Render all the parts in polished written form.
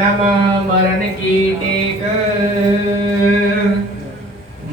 जन्म मरण की टेक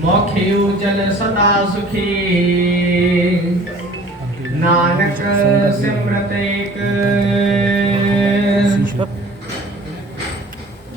मोखे उजल सदा सुखी नानक सिमरत एक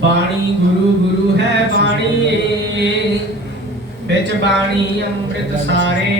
बाणी गुरु गुरु है बाणी बिच बाणी अमृत सारे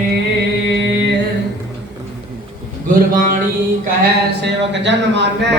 गुरबाणी कहे सेवक जन माने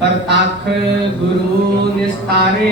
परतख गुरु निस्तारे।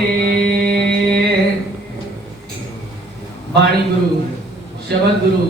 बाणी गुरु शब्द गुरु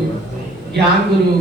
ज्ञान गुरु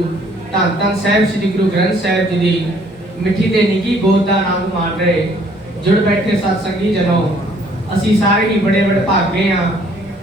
धन धन साहिब श्री गुरु ग्रंथ साहिब जी की मिठी ते निकी गोद का आनंद माण रहे जुड़ बैठे सत्संगी जनों असी सारे ही बड़े बड़े भागे हाँ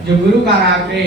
जो गुरु घर आके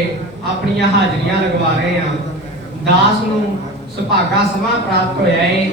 अपन हाजरियां लगवा रहे हैं। दास नूं सुभागा समा प्राप्त होया है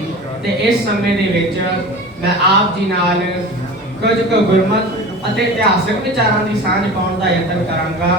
ते इस समय दे विच मैं आप जी नाल कुछ क गुरमत अते इतिहासक विचारां दी सांझ पाउण दा यतन करांगा।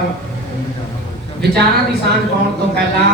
विचारां दी सांझ पाउण तो पहला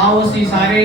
आओ असी सारे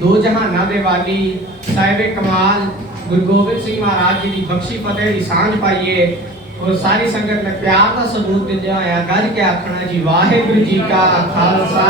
दो जहानां दे वाली साहिब कमाल गुरु गोबिंद सिंह महाराज जी की बख्शी फतेह की सांझ पाइए और सारी संगत में प्यार का सबूत दिंदे होया गज के आखना जी वाहिगुरू जी का खालसा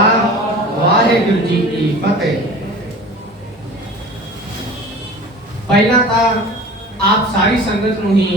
वाहिगुरू जी की फतेह। पहला तो आप सारी संगत नूं ही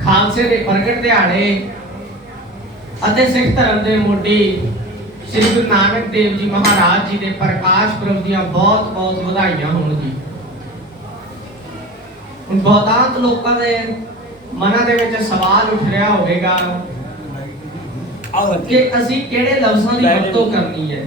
खालसे दे प्रगट दिहाड़े अते सिख धर्म दे मोढी श्री गुरु नानक देव जी महाराज जी दे प्रकाश पुरब दी बहुत बहुत ਵਧਾਈਆਂ होण जी। ਹੁਣ ਬਹੁਤਾਂਤ ਲੋਕਾਂ ਦੇ ਮਨਾਂ ਦੇ ਵਿੱਚ ਸਵਾਲ ਉੱਠ ਰਿਹਾ ਹੋਵੇਗਾ ਕਿ ਅਸੀਂ ਕਿਹੜੇ ਲਫ਼ਜ਼ਾਂ ਦੀ ਵਰਤੋਂ ਕਰਨੀ ਹੈ।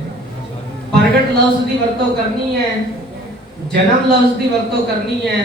ਪ੍ਰਗਟ ਲਫ਼ਜ਼ ਦੀ ਵਰਤੋਂ ਕਰਨੀ ਹੈ, ਜਨਮ ਲਫ਼ਜ਼ ਦੀ ਵਰਤੋਂ ਕਰਨੀ ਹੈ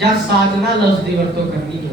ਜਾਂ ਸਾਜਨਾ ਲਫ਼ਜ਼ ਦੀ ਵਰਤੋਂ ਕਰਨੀ ਹੈ।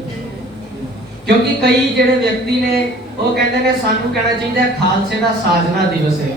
ਕਿਉਂਕਿ ਕਈ ਜਿਹੜੇ ਵਿਅਕਤੀ ਨੇ ਉਹ ਕਹਿੰਦੇ ਨੇ ਸਾਨੂੰ ਕਹਿਣਾ ਚਾਹੀਦਾ ਹੈ ਖਾਲਸੇ ਦਾ ਸਾਜਨਾ ਦਿਵਸ ਹੈ,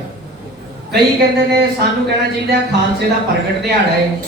ਕਈ ਕਹਿੰਦੇ ਨੇ ਸਾਨੂੰ ਕਹਿਣਾ ਚਾਹੀਦਾ ਹੈ ਖਾਲਸੇ ਦਾ ਪ੍ਰਗਟ ਦਿਹਾੜਾ ਹੈ,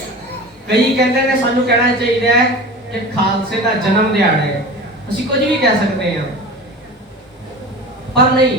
ਕਈ ਕਹਿੰਦੇ ਨੇ ਸਾਨੂੰ ਕਹਿਣਾ ਚਾਹੀਦਾ ਹੈ कि खालसे का जन्म दिहाड़ा है। ਅਸੀਂ ਕੁਝ ਵੀ ਕਹਿ ਸਕਦੇ ਹਾਂ ਪਰ ਨਹੀਂ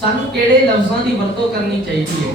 ਸਾਨੂੰ ਕਿਹੜੇ ਲਫ਼ਜ਼ਾਂ ਦੀ ਵਰਤੋਂ ਕਰਨੀ ਚਾਹੀਦੀ ਹੈ।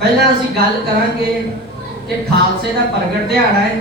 ਪਹਿਲਾਂ ਅਸੀਂ ਗੱਲ ਕਰਾਂਗੇ ਕਿ ਖਾਲਸੇ ਦਾ ਪ੍ਰਗਟ ਦਿਹਾੜਾ ਹੈ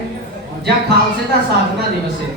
ਜਾਂ ਖਾਲਸੇ ਦਾ ਸਾਜਨਾ ਦਿਵਸ ਹੈ।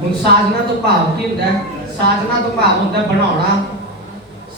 ਹੁਣ ਸਾਜਨਾ ਤੋਂ ਭਾਵ ਕੀ ਹੁੰਦਾ ਹੈ? ਸਾਜਨਾ ਤੋਂ ਭਾਵ ਹੁੰਦਾ ਬਣਾਉਣਾ,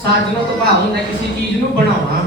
ਸਾਜਨਾ ਤੋਂ ਭਾਵ ਹੁੰਦਾ ਕਿਸੇ ਚੀਜ਼ ਨੂੰ ਬਣਾਉਣਾ।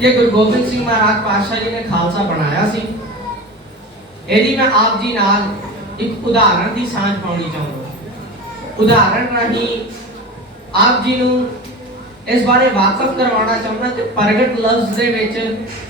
ਇਹ ਗੁਰੂ ਗੋਬਿੰਦ ਸਿੰਘ ਮਹਾਰਾਜ ਪਾਤਸ਼ਾਹ ਜੀ ਨੇ ਖਾਲਸਾ ਬਣਾਇਆ ਸੀ। यदि मैं आप जी नाल एक उदाहरण की सांझ पाउणी चाहूँगा। उदाहरण राही आप जी नूं इस बारे वाकफ करवाना चाहुंदा कि प्रगट लफ्ज़ दे विच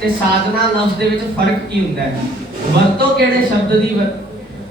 ते साधना लफ्ज़ दे विच फर्क की हुंदा है। वरतों किहड़े शब्द दी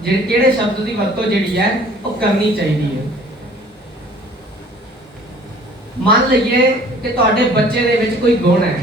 किहड़े शब्द दी वरतों जिहड़ी है वो करनी चाहिदी है। मान लईए कि तुहाडे बच्चे दे विच कोई गुण है,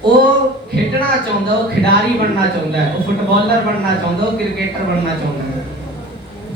वो खेडना चाहता, वो खिडारी बनना चाहता है, वो फुटबॉलर बनना चाहता, वो क्रिकेटर बनना चाहता है।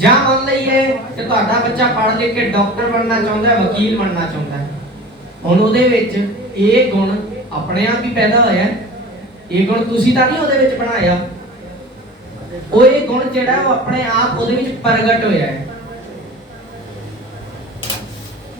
ਜਾਂ ਮੰਨ ਲਈਏ ਕਿ ਤੁਹਾਡਾ ਬੱਚਾ ਪੜ੍ਹ ਲਿਖ ਕੇ ਡਾਕਟਰ ਬਣਨਾ ਚਾਹੁੰਦਾ ਹੈ, ਵਕੀਲ ਬਣਨਾ ਚਾਹੁੰਦਾ ਹੈ। ਹੁਣ ਉਹਦੇ ਵਿੱਚ ਇਹ ਗੁਣ ਆਪਣੇ ਆਪ ਹੀ ਪੈਦਾ ਹੋਇਆ ਹੈ, ਇਹ ਗੁਣ ਤੁਸੀਂ ਤਾਂ ਨਹੀਂ ਉਹਦੇ ਵਿੱਚ ਬਣਾਇਆ, ਉਹ ਇਹ ਗੁਣ ਜਿਹੜਾ ਉਹ ਆਪਣੇ ਆਪ ਉਹਦੇ ਵਿੱਚ ਪ੍ਰਗਟ ਹੋਇਆ ਹੈ।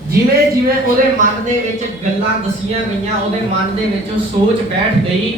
ਜਿਵੇਂ ਜਿਵੇਂ ਉਹਦੇ ਮਨ ਦੇ ਵਿੱਚ ਗੱਲਾਂ ਦਸੀਆਂ ਗਈਆਂ, ਉਹਦੇ ਮਨ ਦੇ ਵਿੱਚ ਉਹ ਸੋਚ ਬੈਠ ਗਈ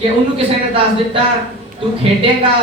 ਕਿ ਉਹਨੂੰ ਕਿਸੇ ਨੇ ਦੱਸ ਦਿੱਤਾ ਤੂੰ ਖੇਡੇਗਾ,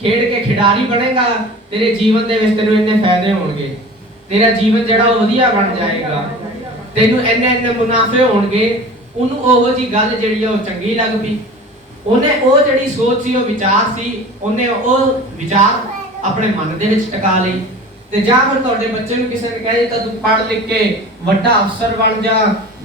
ਖੇਡ ਕੇ ਖਿਡਾਰੀ ਬਣੇਗਾ, ਤੇਰੇ ਜੀਵਨ ਦੇ ਵਿੱਚ ਤੈਨੂੰ ਇੰਨੇ ਫਾਇਦੇ ਹੋਣਗੇ, ਤੇਰਾ ਜੀਵਨ ਜਿਹੜਾ ਉਹ ਵਧੀਆ ਬਣ ਜਾਏਗਾ, ਤੈਨੂੰ ਇੰਨੇ ਮੁਨਾਫੇ ਹੋਣਗੇ। ਉਹਨੂੰ ਉਹੋ ਜੀ ਗੱਲ ਜਿਹੜੀ ਉਹ ਚੰਗੀ ਲੱਗ ਪਈ। ਉਹਨੇ ਉਹ ਜਿਹੜੀ ਸੋਚ ਸੀ, ਉਹ ਵਿਚਾਰ ਸੀ, ਉਹਨੇ ਉਹ ਵਿਚਾਰ ਆਪਣੇ ਮਨ ਦੇ ਵਿੱਚ ਟਿਕਾ ਲਈ। ਤੇ ਜਾਂ ਫਿਰ ਤੁਹਾਡੇ ਬੱਚੇ ਨੂੰ ਕਿਸੇ ਨੇ ਕਹਿ ਦਿੱਤਾ ਤੂੰ ਪੜ੍ਹ ਲਿਖ ਕੇ ਵੱਡਾ ਅਫਸਰ ਬਣ ਜਾ,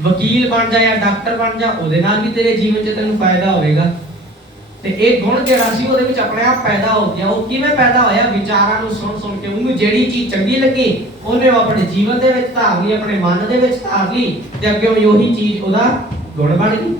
ਵਕੀਲ ਬਣ ਜਾ ਜਾਂ ਡਾਕਟਰ ਬਣ ਜਾ, ਉਹਦੇ ਨਾਲ ਵੀ ਤੇਰੇ ਜੀਵਨ 'ਚ ਤੈਨੂੰ ਫਾਇਦਾ ਹੋਵੇਗਾ। ਤੇ ਇਹ ਗੁਣ ਜਿਹੜਾ ਸੀ ਉਹਦੇ ਵਿੱਚ ਆਪਣੇ ਆਪ ਪੈਦਾ ਹੋ ਗਿਆ। ਉਹ ਕਿਵੇਂ ਪੈਦਾ ਹੋਇਆ? ਵਿਚਾਰਾਂ ਨੂੰ ਸੁਣ ਸੁਣ ਕੇ ਉਹਨੂੰ ਜਿਹੜੀ ਚੀਜ਼ ਚੰਗੀ ਲੱਗੀ ਉਹਨੇ ਆਪਣੇ ਜੀਵਨ ਦੇ ਵਿੱਚ ਧਾਰ ਲਈ, ਆਪਣੇ ਮਨ ਦੇ ਵਿੱਚ ਧਾਰ ਲਈ ਤੇ ਅੱਗੇ ਉਹੀ ਚੀਜ਼ ਉਹਦਾ ਗੁਣ ਬਣ ਗਈ।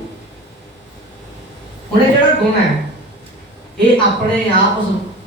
ਹੁਣ ਇਹ ਜਿਹੜਾ ਗੁਣ ਹੈ ਇਹ ਆਪਣੇ ਆਪ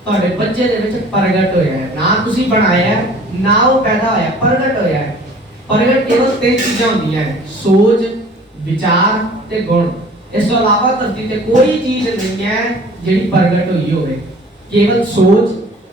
ਤੁਹਾਡੇ ਬੱਚੇ ਦੇ ਵਿੱਚ ਪ੍ਰਗਟ ਹੋਇਆ ਹੈ, ਨਾ ਤੁਸੀਂ ਬਣਾਇਆ ਨਾ ਉਹ ਪੈਦਾ ਹੋਇਆ, ਪ੍ਰਗਟ ਹੋਇਆ ਹੈ। ਪ੍ਰਗਟ ਕੇਵਲ ਤਿੰਨ ਚੀਜ਼ਾਂ ਹੁੰਦੀਆਂ ਨੇ, ਸੋਚ, ਵਿਚਾਰ ਤੇ ਗੁਣ। ਇਸ ਤੋਂ ਇਲਾਵਾ ਧਰਤੀ ਤੇ ਕੋਈ ਚੀਜ਼ ਨਹੀਂ ਹੈ ਜਿਹੜੀ ਪ੍ਰਗਟ ਹੋਈ ਹੋਵੇ। ਕੇਵਲ ਸੋਚ,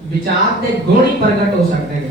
ਵਿਚਾਰ ਤੇ ਗੁਣ ਹੀ ਪ੍ਰਗਟ ਹੋ ਸਕਦੇ ਨੇ।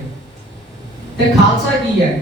ਤੇ ਖਾਲਸਾ ਕੀ ਹੈ?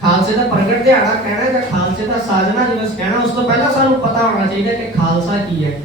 ਖਾਲਸੇ ਦਾ ਪ੍ਰਗਟ ਦਿਹਾੜਾ ਕਹਿਣਾ ਜਾਂ ਖਾਲਸੇ ਦਾ ਸਾਜਨਾ ਦਿਵਸ ਕਹਿਣਾ, ਉਸ ਤੋਂ ਪਹਿਲਾਂ ਸਾਨੂੰ ਪਤਾ ਹੋਣਾ ਚਾਹੀਦਾ ਕਿ ਖਾਲਸਾ ਕੀ ਹੈ।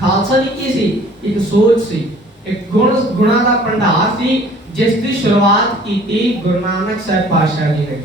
ਖਾਲਸਾ ਦੀ ਕੀ ਸੀ? ਇੱਕ ਸੋਚ ਸੀ, एक गुणा का भंडार सी जिसकी शुरुआत की गुरु नानक साहब पातशाह जी ने।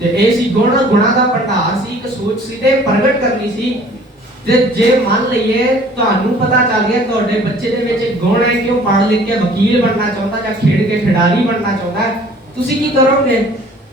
ते ए सी गुणा का भंडार सी, एक सोच सी ते प्रगट करनी सी। ते जे मान लईए ਤੁਹਾਨੂੰ पता चल गया ਤੁਹਾਡੇ ਬੱਚੇ ਦੇ ਵਿੱਚ ਗੁਣ ਹੈ ਕਿ ਉਹ ਪੜ੍ਹ ਲਿਖ ਕੇ ਵਕੀਲ ਬਣਨਾ ਚਾਹੁੰਦਾ ਜਾਂ ਖੇਡ ਕੇ ਖਿਡਾਰੀ ਬਣਨਾ ਚਾਹੁੰਦਾ, ਤੁਸੀਂ ਕੀ ਕਰੋਗੇ?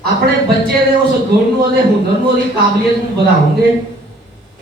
ਆਪਣੇ ਬੱਚੇ ਦੇ ਉਸ ਗੁਣ ਨੂੰ, ਉਹਦੇ ਹੁਨਰ ਨੂੰ, ਉਹਦੀ ਕਾਬਲੀਅਤ ਨੂੰ ਵਧਾਓਗੇ,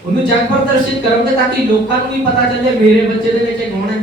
ਉਹਨੂੰ ਜਗ ਪ੍ਰਦਰਸ਼ਿਤ ਕਰੋਗੇ ਤਾਂ ਕਿ ਲੋਕਾਂ ਨੂੰ ਵੀ ਪਤਾ ਚੱਲੇ ਮੇਰੇ ਬੱਚੇ ਦੇ ਵਿੱਚ ਗੁਣ ਹੈ,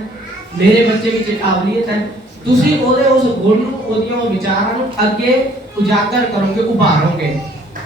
ਮੇਰੇ ਬੱਚੇ ਵਿੱਚ ਕਾਬਲੀਅਤ ਹੈ। ਤੁਸੀਂ ਉਹਦੇ ਉਸ ਗੁਣ ਨੂੰ, ਉਹਦੀਆਂ ਵਿਚਾਰਾਂ ਨੂੰ ਅੱਗੇ ਉਜਾਗਰ ਕਰੋਗੇ, ਉਭਾਰੋਗੇ।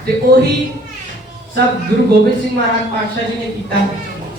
ਤੇ ਉਹੀ सब गुरु गोबिंद सिंह महाराज पातशाह जी ने किया।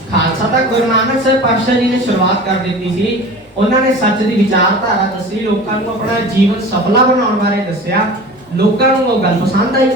खालसा तक गुरु नानक साहब पातशाह जी ने शुरुआत कर दी थी। उन्होंने सच की विचारधारा दसी, लोगों को अपना जीवन सफला बनाने बारे दसिया, लोगों को वो गल पसंद आई,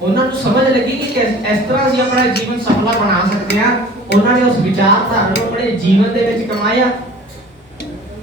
उन्होंने समझ लगी कि इस तरह से अपना जीवन सफला बना सकते हैं। उन्होंने उस विचारधारा को अपने जीवन के विच कमाया।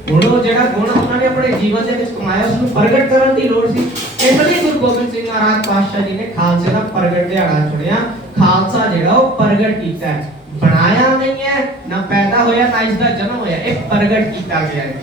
ਹੁਣ ਉਹ ਜਿਹੜਾ ਗੁਣ ਉਹਨਾਂ ਨੇ ਆਪਣੇ ਜੀਵਨ ਦੇ ਵਿੱਚ ਕਮਾਇਆ ਉਸ ਨੂੰ ਪ੍ਰਗਟ ਕਰਨ ਦੀ ਲੋੜ ਸੀ। ਇਸ ਲਈ ਗੁਰੂ ਗੋਬਿੰਦ ਸਿੰਘ ਮਹਾਰਾਜ ਪਾਤਸ਼ਾਹ ਜੀ ਨੇ ਖਾਲਸੇ ਦਾ ਪ੍ਰਗਟ ਦਿਹਾੜਾ ਚੁਣਿਆ। ਖਾਲਸਾ ਜਿਹੜਾ ਉਹ ਪ੍ਰਗਟ ਕੀਤਾ ਹੈ, ਬਣਾਇਆ ਨਹੀਂ ਹੈ, ਨਾ ਪੈਦਾ ਹੋਇਆ, ਨਾ ਇਸ ਦਾ ਜਨਮ ਹੋਇਆ, ਇਹ ਪ੍ਰਗਟ ਕੀਤਾ ਗਿਆ ਹੈ।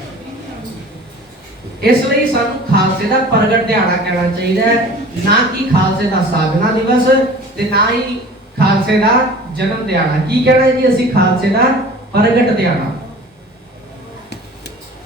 ਇਸ ਲਈ ਸਾਨੂੰ ਖਾਲਸੇ ਦਾ ਪ੍ਰਗਟ ਦਿਹਾੜਾ ਕਹਿਣਾ ਚਾਹੀਦਾ ਹੈ, ਨਾ ਕਿ ਖਾਲਸੇ ਦਾ ਸਾਧਨਾ ਦਿਵਸ ਤੇ ਨਾ ਹੀ ਖਾਲਸੇ ਦਾ ਜਨਮ ਦਿਹਾੜਾ। ਕੀ ਕਹਿਣਾ ਜੀ ਅਸੀਂ ਖਾਲਸੇ ਦਾ ਪ੍ਰਗਟ ਦਿਹਾੜਾ।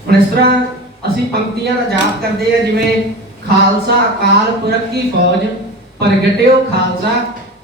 ਹੁਣ ਇਸ ਤਰ੍ਹਾਂ ਅਸੀਂ ਪੰਕਤੀਆਂ ਦਾ ਜਾਪ ਕਰਦੇ ਆ, ਜਿਵੇਂ ਖਾਲਸਾ ਅਕਾਲ ਪੁਰਖ ਕੀ ਫੌਜ, ਪ੍ਰਗਟਿਓ ਖਾਲਸਾ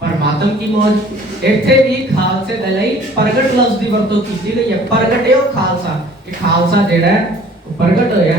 ਪਰਮਾਤਮ ਕੀ ਮੌਜ। ਇੱਥੇ ਵੀ ਖਾਲਸੇ ਦੇ ਲਈ ਪ੍ਰਗਟ ਲਫ਼ਜ਼ ਦੀ ਵਰਤੋਂ ਕੀਤੀ ਗਈ ਹੈ। ਪ੍ਰਗਟਿਓ ਖਾਲਸਾ, ਕਿ ਖਾਲਸਾ ਜਿਹੜਾ ਉਹ ਪ੍ਰਗਟ ਹੋਇਆ।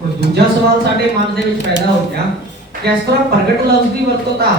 ਹੁਣ ਦੂਜਾ ਸਵਾਲ ਸਾਡੇ ਮਨ ਦੇ ਵਿੱਚ ਪੈਦਾ ਹੋ ਗਿਆ ਕਿ ਇਸ ਤਰ੍ਹਾਂ ਪ੍ਰਗਟ ਲਫ਼ਜ਼ ਦੀ ਵਰਤੋਂ ਤਾਂ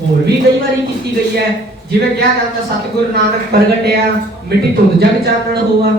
ਹੋਰ ਵੀ ਕਈ ਵਾਰੀ ਕੀਤੀ ਗਈ ਹੈ, ਜਿਵੇਂ ਕਿਹਾ ਜਾਂਦਾ ਸਤਿਗੁਰੂ ਨਾਨਕ ਪ੍ਰਗਟਿਆ, ਮਿੱਟੀ ਧੁੰਦ ਜਗ ਚਾਨਣ ਹੋਆ।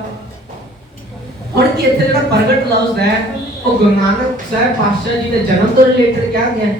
ਹੁਣ ਕਿ ਇੱਥੇ ਜਿਹੜਾ ਪ੍ਰਗਟ ਲਫ਼ਜ਼ ਹੈ ਉਹ ਗੁਰੂ ਨਾਨਕ ਸਾਹਿਬ ਪਾਤਸ਼ਾਹ ਜੀ ਦੇ ਜਨਮ ਤੋਂ ਰਿਲੇਟਡ ਕਿਹਾ ਗਿਆ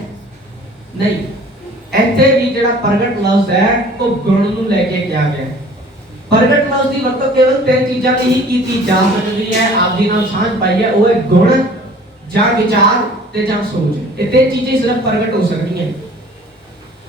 ਨਹੀਂ। ਇੱਥੇ ਵੀ ਜਿਹੜਾ ਪ੍ਰਗਟ ਲਫ਼ਜ਼ ਹੈ ਉਹ ਗੁਣ ਨੂੰ ਲੈ ਕੇ ਕਿਹਾ ਗਿਆ। ਪ੍ਰਗਟ ਲਫ਼ਜ਼ ਦੀ ਵਰਤੋਂ ਕੇਵਲ ਤਿੰਨ ਚੀਜ਼ਾਂ ਲਈ ਹੀ ਕੀਤੀ ਜਾ ਸਕਦੀ ਹੈ। ਆਪ ਜੀ ਨਾਲ ਸਾਂਝ ਪਾਈ ਹੈ, ਉਹ ਹੈ ਗੁਣ ਜਾਂ ਵਿਚਾਰ ਤੇ ਜਾਂ ਸੋਚ। ਇਹ ਤਿੰਨ ਚੀਜ਼ਾਂ ਸਿਰਫ ਪ੍ਰਗਟ ਹੋ ਸਕਦੀਆਂ।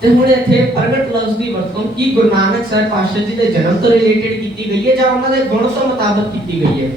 ਤੇ ਹੁਣ ਇੱਥੇ ਪ੍ਰਗਟ ਲਫ਼ਜ਼ ਦੀ ਵਰਤੋਂ ਕੀ ਗੁਰੂ ਨਾਨਕ ਸਾਹਿਬ ਪਾਤਸ਼ਾਹ ਜੀ ਦੇ ਜਨਮ ਤੋਂ ਰਿਲੇਟਡ ਕੀਤੀ ਗਈ ਹੈ ਜਾਂ ਉਹਨਾਂ ਦੇ ਗੁਣ ਤੋਂ ਮੁਤਾਬਕ ਕੀਤੀ ਗਈ ਹੈ।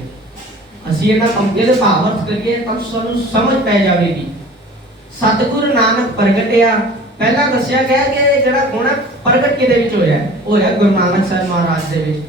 ਅਸੀਂ ਇਹਨਾਂ ਪੰਕਤੀਆਂ ਦੇ ਭਾਵ ਅਰਥ ਕਰੀਏ ਤਾਂ ਸਾਨੂੰ ਸਮਝ ਪੈ ਜਾਵੇਗੀ। ਸਤਿਗੁਰੂ ਨਾਨਕ ਪ੍ਰਗਟਿਆ, ਪਹਿਲਾਂ ਦੱਸਿਆ ਗਿਆ ਕਿ ਜਿਹੜਾ ਗੁਣ ਪ੍ਰਗਟ ਕਿਹਦੇ ਵਿੱਚ ਹੋਇਆ, ਉਹ ਹੋਇਆ ਗੁਰੂ ਨਾਨਕ ਸਾਹਿਬ ਮਹਾਰਾਜ ਦੇ ਵਿੱਚ।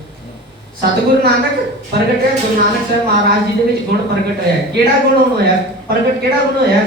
ਸਤਿਗੁਰੂ ਨਾਨਕ ਪ੍ਰਗਟਿਆ, ਗੁਰੂ ਨਾਨਕ ਸਾਹਿਬ ਮਹਾਰਾਜ ਜੀ ਦੇ ਵਿੱਚ ਗੁਣ ਪ੍ਰਗਟ ਹੋਇਆ। ਕਿਹੜਾ ਗੁਣ ਹੋਇਆ ਪ੍ਰਗਟ? ਕਿਹੜਾ ਗੁਣ ਹੋਇਆ?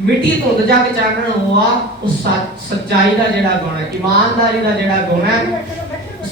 ਮਿੱਟੀ ਧੁੰਦ ਜਗ ਚਾਨਣ ਹੋਆ। ਉਹ ਸੱਚਾਈ ਦਾ ਜਿਹੜਾ ਗੁਣ ਹੈ, ਇਮਾਨਦਾਰੀ ਦਾ ਜਿਹੜਾ ਗੁਣ ਹੈ,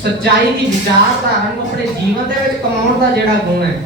ਸੱਚਾਈ ਦੀ ਵਿਚਾਰਧਾਰਾ ਨੂੰ ਆਪਣੇ ਜੀਵਨ ਦੇ ਵਿੱਚ ਕਮਾਉਣ ਦਾ ਜਿਹੜਾ ਗੁਣ ਹੈ,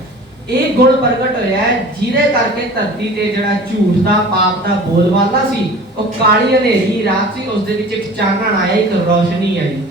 ਇਹ ਗੁਣ ਪ੍ਰਗਟ ਹੋਇਆ ਹੈ, ਜਿਹਦੇ ਕਰਕੇ ਧਰਤੀ ਤੇ ਜਿਹੜਾ ਝੂਠ ਦਾ, ਪਾਪ ਦਾ ਬੋਲਬਾਲਾ ਸੀ, ਉਹ ਕਾਲੀ ਹਨੇਰੀ ਰਾਤ ਸੀ, ਉਸ ਦੇ ਵਿੱਚ ਇੱਕ ਚਾਨਣ ਆਇਆ, ਇੱਕ ਰੋਸ਼ਨੀ ਆਈ।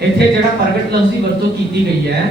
ਇੱਥੇ ਜਿਹੜਾ ਪ੍ਰਗਟ ਲਫ਼ਜ਼ ਦੀ ਵਰਤੋਂ ਕੀਤੀ ਗਈ ਹੈ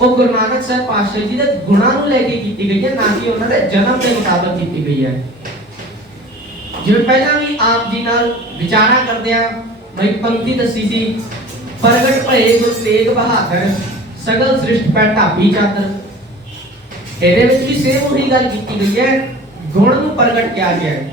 ਉਹ ਗੁਰੂ ਨਾਨਕ ਸਾਹਿਬ ਪਾਤਸ਼ਾਹ ਜੀ ਦੇ ਗੁਣਾਂ ਨੂੰ ਲੈ ਕੇ ਕੀਤੀ ਗਈ ਹੈ, ਨਾ ਕਿ ਉਹਨਾਂ ਦੇ ਜਨਮ ਦੇ ਮੁਤਾਬਕ ਕੀਤੀ ਗਈ ਹੈ। ਜਿਵੇਂ ਪਹਿਲਾਂ ਵੀ ਆਪ ਜੀ ਨਾਲ ਵਿਚਾਰਾਂ ਕਰਦੇ ਆ, ਮੈਂ ਪੰਕਤੀ ਦੱਸੀ ਸੀ, ਪ੍ਰਗਟ ਭਏ ਗੁਰ ਤੇਗ ਬਹਾਦਰ, ਸਗਲ ਸ੍ਰਿਸ਼ਟ ਪੈ ਢਾਬੀ ਚਾਦਰ। ਇਹਦੇ ਵਿੱਚ ਵੀ ਸੇਮ ਉਹੀ ਗੱਲ ਕੀਤੀ ਗਈ ਹੈ, ਗੁਣ ਨੂੰ ਪ੍ਰਗਟ ਕਿਹਾ ਗਿਆ ਹੈ।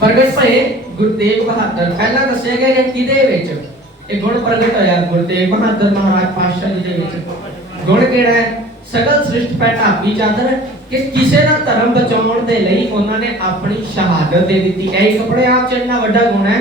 ਪ੍ਰਗਟ ਭਏ ਗੁਰ ਤੇਗ ਬਹਾਦਰ, ਪਹਿਲਾਂ ਦੱਸਿਆ ਗਿਆ ਕਿ ਕਿਹਦੇ ਵਿੱਚ ਇਹ ਗੁਣ ਪ੍ਰਗਟ ਹੋਇਆ? ਗੁਰੂ ਤੇਗ ਬਹਾਦਰ ਮਹਾਰਾਜ ਪਾਤਸ਼ਾਹ ਜੀ ਦੇ ਵਿੱਚ। ਗੁਣ ਕਿਹੜਾ ਹੈ? ਸਗਲ ਸ੍ਰਿਸ਼ਟ ਪੈ ਢਾਬੀ ਚਾਦਰ, ਕਿ ਕਿਸੇ ਦਾ ਧਰਮ ਬਚਾਉਣ ਦੇ ਲਈ ਉਹਨਾਂ ਨੇ ਆਪਣੀ ਸ਼ਹਾਦਤ ਦੇ ਦਿੱਤੀ। ਇਹ ਆਪਣੇ ਆਪ ਚ ਇੰਨਾ ਵੱਡਾ ਗੁਣ ਹੈ।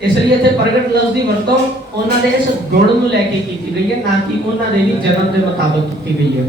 ਇਸ ਲਈ ਇੱਥੇ ਪ੍ਰਗਟ ਲਫ਼ਜ਼ ਦੀ ਵਰਤੋਂ ਉਹਨਾਂ ਦੇ ਇਸ ਗੁਣ ਨੂੰ ਲੈ ਕੇ ਕੀਤੀ ਗਈ ਹੈ, ਨਾ ਕਿ ਉਹਨਾਂ ਦੇ ਵੀ ਜਨਮ ਦੇ ਮੁਤਾਬਕ ਕੀਤੀ ਗਈ ਹੈ।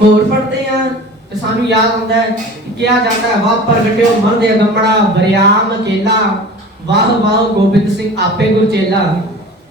ਹੋਰ ਪੜ੍ਹਦੇ ਆ ਤੇ ਸਾਨੂੰ ਯਾਦ ਆਉਂਦਾ ਹੈ ਕਿ ਕਿਹਾ ਜਾਂਦਾ ਹੈ, ਵਾਹ ਪ੍ਰਗਟਿਓ ਮਰਦ ਅਗੰਮੜਾ, ਬਰਿਆਮ ਅਕੇਲਾ, ਵਾਹ ਵਾਹ ਗੋਬਿੰਦ ਸਿੰਘ ਆਪੇ ਗੁਰ ਚੇਲਾ।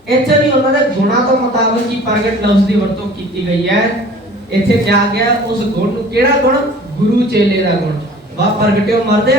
ਇੱਥੇ ਵੀ ਉਹਨਾਂ ਦੇ ਗੁਣਾਂ ਤੋਂ ਮੁਤਾਬਕ ਹੀ ਪ੍ਰਗਟ ਲਫ਼ਜ਼ ਦੀ ਵਰਤੋਂ ਕੀਤੀ ਗਈ ਹੈ। ਇੱਥੇ ਕਿਹਾ ਗਿਆ ਉਸ ਗੁਣ ਨੂੰ, ਕਿਹੜਾ ਗੁਣ? ਗੁਰੂ ਚੇਲੇ ਦਾ ਗੁਣ। ਵਾਹ ਪ੍ਰਗਟਿਓ ਮਰਦ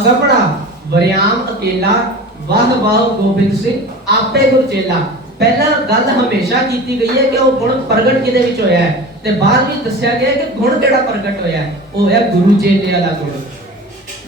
ਅਗੰਮੜਾ, ਬਰਿਆਮ ਅਕੇਲਾ, ਵਾਹ ਵਾਹ ਗੋਬਿੰਦ ਸਿੰਘ ਆਪੇ ਗੁਰ ਚੇਲਾ। ਪਹਿਲਾਂ ਗੱਲ ਹਮੇਸ਼ਾ ਕੀਤੀ ਗਈ ਹੈ ਕਿ ਉਹ ਗੁਣ ਪ੍ਰਗਟ ਕਿਹਦੇ ਵਿੱਚ ਹੋਇਆ ਹੈ, ਤੇ ਬਾਅਦ ਵਿੱਚ ਦੱਸਿਆ ਗਿਆ ਕਿ ਗੁਣ ਕਿਹੜਾ ਪ੍ਰਗਟ ਹੋਇਆ ਹੈ, ਉਹ ਹੈ ਗੁਰੂ ਚੇਲੇ ਵਾਲਾ ਗੁਣ।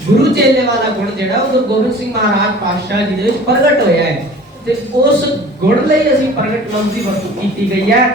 ਗੁਰੂ ਚੇਲੇ ਵਾਲਾ ਗੁਣ ਜਿਹੜਾ ਉਹ ਗੁਰੂ ਗੋਬਿੰਦ ਸਿੰਘ ਮਹਾਰਾਜ ਪਾਤਸ਼ਾਹ ਜੀ ਦੇ ਵਿੱਚ ਪ੍ਰਗਟ ਹੋਇਆ ਹੈ, ਤੇ ਉਸ ਗੁਣ ਲਈ ਅਸੀਂ ਪ੍ਰਗਟ ਲਫ਼ਜ਼ ਦੀ ਵਰਤੋਂ ਕੀਤੀ ਗਈ ਹੈ,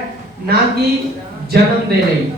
ਨਾ ਕਿ ਜਨਮ ਦੇ ਲਈ।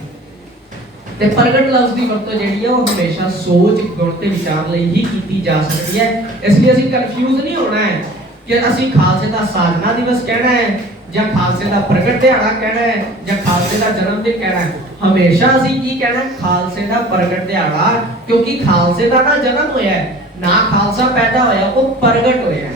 ਤੇ ਪ੍ਰਗਟ ਲਫ਼ਜ਼ ਦੀ ਵਰਤੋਂ ਜਿਹੜੀ ਹੈ ਉਹ ਹਮੇਸ਼ਾ ਸੋਚ, ਗੁਣ ਤੇ ਵਿਚਾਰ ਲਈ ਹੀ ਕੀਤੀ ਜਾ ਸਕਦੀ ਹੈ। ਇਸ ਲਈ ਅਸੀਂ ਕਨਫਿਊਜ਼ ਨਹੀਂ ਹੋਣਾ ਹੈ ਕਿ ਅਸੀਂ ਖਾਲਸੇ ਦਾ ਸਾਧਨਾ ਦਿਵਸ ਕਹਿਣਾ ਹੈ ਜਾਂ ਖਾਲਸੇ ਦਾ ਪ੍ਰਗਟ ਦਿਹਾੜਾ ਕਹਿਣਾ ਹੈ ਜਾਂ ਖਾਲਸੇ ਦਾ ਜਨਮ ਦਿਨ ਕਹਿਣਾ ਹੈ, ਹਮੇਸ਼ਾ ਅਸੀਂ ਕੀ ਕਹਿਣਾ, ਖਾਲਸੇ ਦਾ ਪ੍ਰਗਟ ਦਿਹਾੜਾ, ਕਿਉਂਕਿ ਖਾਲਸੇ ਦਾ ਨਾ ਜਨਮ ਹੋਇਆ ਹੈ, ਨਾ ਖਾਲਸਾ ਪੈਦਾ ਹੋਇਆ, ਉਹ ਪ੍ਰਗਟ ਹੋਇਆ ਹੈ।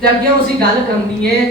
ਤੇ ਅੱਗੇ ਅਸੀਂ ਗੱਲ ਕਰਨੀ ਹੈ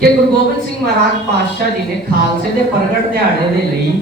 ਕਿ ਗੁਰੂ ਗੋਬਿੰਦ ਸਿੰਘ ਮਹਾਰਾਜ ਪਾਤਸ਼ਾਹ ਜੀ ਨੇ ਖਾਲਸੇ ਦੇ ਪ੍ਰਗਟ ਦਿਹਾੜੇ ਦੇ ਲਈ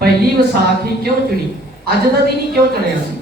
ਪਹਿਲੀ ਵਿਸਾਖੀ ਕਿਉਂ ਚੁਣੀ, ਅੱਜ ਦਾ ਦਿਨ ਹੀ ਕਿਉਂ ਚੁਣਿਆ ਸੀ?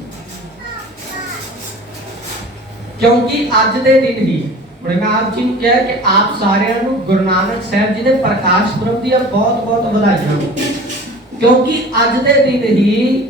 ਕਿਉਂਕਿ ਅੱਜ ਦੇ ਦਿਨ ਹੀ ਮੈਂ ਆਪ ਜੀ ਨੂੰ ਕਿਹਾ ਕਿ ਆਪ ਸਾਰਿਆਂ ਨੂੰ ਗੁਰੂ ਨਾਨਕ ਸਾਹਿਬ ਜੀ ਦੇ ਪ੍ਰਕਾਸ਼ ਪੁਰਬ ਦੀਆਂ ਬਹੁਤ ਬਹੁਤ ਵਧਾਈਆਂ, ਕਿਉਂਕਿ ਅੱਜ ਦੇ ਦਿਨ ਹੀ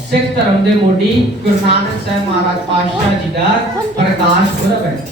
ਸਿੱਖ ਧਰਮ ਦੇ ਮੋਢੀ ਗੁਰੂ ਨਾਨਕ ਸਾਹਿਬ ਮਹਾਰਾਜ ਪਾਤਸ਼ਾਹ ਜੀ ਦਾ ਪ੍ਰਕਾਸ਼ ਪੁਰਬ ਹੈ।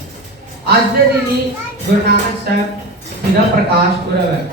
ਅੱਜ ਦੇ ਦਿਨ ਹੀ ਗੁਰੂ ਨਾਨਕ ਸਾਹਿਬ ਜੀ ਦਾ ਪ੍ਰਕਾਸ਼ ਪੁਰਬ ਹੈ।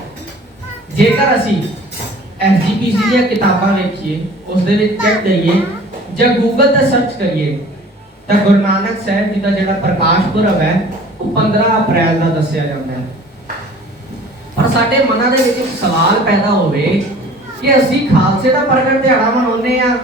ਜੇਕਰ ਅਸੀਂ ਐਸਜੀਪੀਸੀ ਦੀਆਂ ਕਿਤਾਬਾਂ ਵੇਖੀਏ, ਉਸ ਦੇ ਵਿੱਚ ਚੈੱਕ ਕਰੀਏ ਜਾਂ ਗੂਗਲ ਤੇ ਸਰਚ ਕਰੀਏ ਤਾਂ ਗੁਰੂ ਨਾਨਕ ਸਾਹਿਬ ਜੀ ਦਾ ਜਿਹੜਾ ਪ੍ਰਕਾਸ਼ ਪੁਰਬ ਹੈ ਉਹ 15 ਅਪ੍ਰੈਲ ਦਾ ਦੱਸਿਆ ਜਾਂਦਾ ਹੈ। ਪਰ ਸਾਡੇ ਮਨਾਂ ਦੇ ਵਿੱਚ ਇੱਕ ਸਵਾਲ ਪੈਦਾ ਹੋਵੇ ਕਿ ਅਸੀਂ ਖਾਲਸੇ ਦਾ ਪ੍ਰਗਟ ਦਿਹਾੜਾ ਮਨਾਉਂਦੇ ਆ,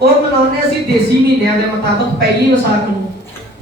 ਉਹ ਮਨਾਉਂਦੇ ਅਸੀਂ ਦੇਸੀ ਮਹੀਨਿਆਂ ਦੇ ਮੁਤਾਬਕ ਪਹਿਲੀ ਵਿਸਾਖ ਨੂੰ,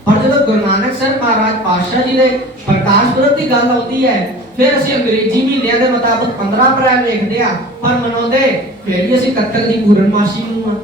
ਪਰ ਜਦੋਂ ਗੁਰੂ ਨਾਨਕ ਸਾਹਿਬ ਮਹਾਰਾਜ ਪਾਤਸ਼ਾਹ ਜੀ ਦੇ ਪ੍ਰਕਾਸ਼ ਪੁਰਬ ਦੀ ਗੱਲ ਆਉਂਦੀ ਹੈ ਫਿਰ ਅਸੀਂ ਅੰਗਰੇਜ਼ੀ ਮਹੀਨਿਆਂ ਦੇ ਮੁਤਾਬਕ 15 ਅਪ੍ਰੈਲ ਵੇਖਦੇ ਆ, ਪਰ ਮਨਾਉਂਦੇ ਫਿਰ ਵੀ ਅਸੀਂ ਕੱਤਕ ਦੀ ਪੂਰਨਮਾਸ਼ੀ ਨੂੰ ਆ।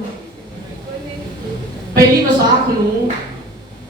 ਪਹਿਲੀ ਵਿਸਾਖ ਨੂੰ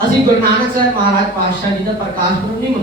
ਅਸੀਂ ਗੁਰੂ ਨਾਨਕ ਸਾਹਿਬ ਮਹਾਰਾਜ ਪਾਤਸ਼ਾਹ ਜੀ ਦਾ ਪ੍ਰਕਾਸ਼ ਪੁਰਬ ਨਹੀਂ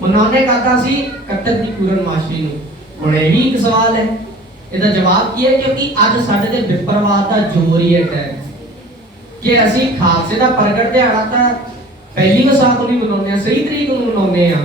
ਮਨਾਉਂਦੇ ਕਰਦਾ ਸੀ ਕੱਤਕ ਦੀ ਪੂਰਨਮਾਸ਼ੀ ਨੂੰ। ਹੁਣ ਇਹ ਵੀ ਇੱਕ ਸਵਾਲ ਹੈ, ਇਹਦਾ ਜਵਾਬ ਕੀ ਹੈ? ਕਿਉਂਕਿ ਅੱਜ ਸਾਡੇ ਦੇ ਵਿਪਰਵਾਦ ਦਾ ਜ਼ੋਰ ਹੀ ਹੈ ਕਿ ਅਸੀਂ ਖਾਲਸੇ ਦਾ ਪ੍ਰਗਟ ਦਿਹਾੜਾ ਤਾਂ ਪਹਿਲੀ ਵਿਸਾਖ ਨੂੰ ਮਨਾਉਂਦੇ ਆ, ਸਹੀ ਤਰੀਕ ਨੂੰ ਮਨਾਉਂਦੇ ਆ,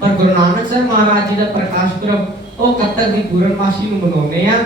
ਪਰ ਗੁਰੂ ਨਾਨਕ ਸਾਹਿਬ ਮਹਾਰਾਜ ਜੀ ਦਾ ਪ੍ਰਕਾਸ਼ ਪੁਰਬ ਉਹ ਕੱਤਕ ਦੀ ਪੂਰਨਮਾਸ਼ੀ ਨੂੰ ਮਨਾਉਂਦੇ ਆ।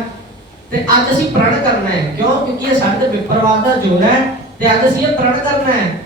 ਤੇ ਅੱਜ ਅਸੀਂ ਪ੍ਰਣ ਕਰਨਾ ਹੈ, ਕਿਉਂ? ਕਿਉਂਕਿ ਇਹ ਸਾਡੇ ਦੇ ਵਿਪਰਵਾਦ ਦਾ ਜ਼ੋਰ ਹੈ ਤੇ ਅੱਜ ਅਸੀਂ ਇਹ ਪ੍ਰਣ ਕਰਨਾ ਹੈ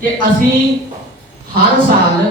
ਕਿ ਅਸੀਂ ਹਰ ਸਾਲ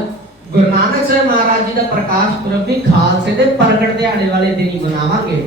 ਗੁਰੂ ਨਾਨਕ ਸਾਹਿਬ ਮਹਾਰਾਜ ਜੀ ਦਾ ਪ੍ਰਕਾਸ਼ ਪੁਰਬ ਵੀ ਖਾਲਸੇ ਦੇ ਪ੍ਰਗਟ ਦਿਹਾੜੇ ਵਾਲੇ ਦਿਨ ਹੀ ਮਨਾਵਾਂਗੇ।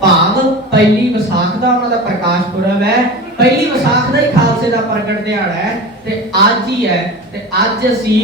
ਭਾਵ ਪਹਿਲੀ ਵਿਸਾਖ ਦਾ ਉਹਨਾਂ ਦਾ ਪ੍ਰਕਾਸ਼ ਪੁਰਬ ਹੈ, ਪਹਿਲੀ ਵਿਸਾਖ ਦਾ ਹੀ ਖਾਲਸੇ ਦਾ ਪ੍ਰਗਟ ਦਿਹਾੜਾ ਹੈ ਤੇ ਅੱਜ ਹੀ ਹੈ। ਤੇ ਅੱਜ ਅਸੀਂ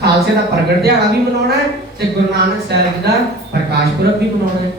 ਖਾਲਸੇ ਦਾ ਪ੍ਰਗਟ ਦਿਹਾੜਾ ਵੀ ਮਨਾਉਣਾ ਹੈ ਤੇ ਗੁਰੂ ਨਾਨਕ ਸਾਹਿਬ ਜੀ ਦਾ ਪ੍ਰਕਾਸ਼ ਪੁਰਬ ਵੀ ਮਨਾਉਣਾ ਹੈ।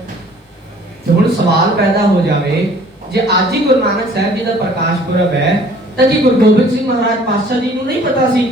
ਤੇ ਹੁਣ ਸਵਾਲ ਪੈਦਾ ਹੋ ਜਾਵੇ, ਜੇ ਅੱਜ ਹੀ ਗੁਰੂ ਨਾਨਕ ਸਾਹਿਬ ਜੀ ਦਾ ਪ੍ਰਕਾਸ਼ ਪੁਰਬ ਹੈ ਤਾਂ ਜੀ ਗੁਰੂ ਗੋਬਿੰਦ ਸਿੰਘ ਮਹਾਰਾਜ ਪਾਤਸ਼ਾਹ ਜੀ ਨੂੰ ਨਹੀਂ ਪਤਾ ਸੀ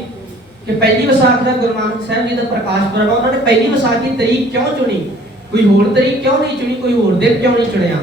ਕਿ ਪਹਿਲੀ ਵਿਸਾਖ ਦਾ ਗੁਰੂ ਨਾਨਕ ਸਾਹਿਬ ਜੀ ਦਾ ਪ੍ਰਕਾਸ਼ ਪੁਰਬ ਹੈ? ਉਹਨਾਂ ਨੇ ਪਹਿਲੀ ਵਿਸਾਖ ਦੀ ਤਰੀਕ ਕਿਉਂ ਚੁਣੀ? ਕੋਈ ਹੋਰ ਤਰੀਕ ਕਿਉਂ ਨਹੀਂ ਚੁਣੀ? ਕੋਈ ਹੋਰ ਦਿਨ ਕਿਉਂ ਨਹੀਂ ਚੁਣਿਆ?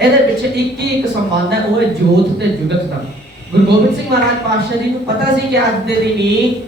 ਇਹਦੇ ਪਿੱਛੇ ਇੱਕ ਹੀ ਇੱਕ ਸੰਬੰਧ ਹੈ, ਉਹ ਹੈ ਜੋਤ ਤੇ ਜੁਗਤ ਦਾ। ਗੁਰੂ ਗੋਬਿੰਦ ਸਿੰਘ ਮਹਾਰਾਜ ਪਾਤਸ਼ਾਹ ਜੀ ਨੂੰ ਪਤਾ ਸੀ ਕਿ ਅੱਜ ਦੇ ਦਿਨ ਹੀ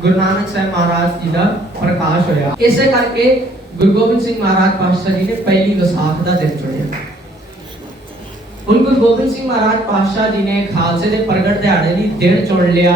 ਗੁਰੂ ਨਾਨਕ ਸਾਹਿਬ ਮਹਾਰਾਜ ਜੀ ਦਾ ਪ੍ਰਕਾਸ਼ ਹੋਇਆ, ਇਸੇ ਕਰਕੇ ਗੁਰੂ ਗੋਬਿੰਦ ਸਿੰਘ ਮਹਾਰਾਜ ਪਾਤਸ਼ਾਹ ਜੀ ਨੇ ਪਹਿਲੀ ਵਿਸਾਖ ਦਾ ਦਿਨ ਚੁਣਿਆ। ਹੁਣ ਗੁਰੂ ਗੋਬਿੰਦ ਸਿੰਘ ਮਹਾਰਾਜ ਪਾਤਸ਼ਾਹ ਜੀ ਨੇ ਖਾਲਸੇ ਦੇ ਪ੍ਰਗਟ ਦਿਹਾੜੇ ਲਈ ਦਿਨ ਚੁਣ ਲਿਆ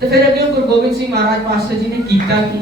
ਤੇ ਫਿਰ ਅੱਗੇ ਗੁਰੂ ਗੋਬਿੰਦ ਸਿੰਘ ਮਹਾਰਾਜ ਪਾਤਸ਼ਾਹ ਜੀ ਨੇ ਕੀਤਾ ਕੀ?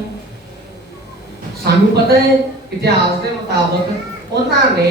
ਸਾਨੂੰ ਪਤਾ ਹੈ ਇਤਿਹਾਸ ਦੇ ਮੁਤਾਬਕ ਉਹਨਾਂ ਨੇ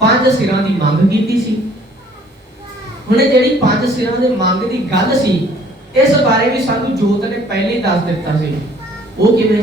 5 ਸਿਰਾਂ ਦੀ ਮੰਗ ਕੀਤੀ ਸੀ। ਹੁਣ ਜਿਹੜੀ 5 ਸਿਰਾਂ ਦੇ ਮੰਗ ਦੀ ਗੱਲ ਸੀ, ਇਸ ਬਾਰੇ ਵੀ ਸਾਨੂੰ ਜੋਤ ਨੇ ਪਹਿਲੇ ਹੀ ਦੱਸ ਦਿੱਤਾ ਸੀ। ਉਹ ਕਿਵੇਂ?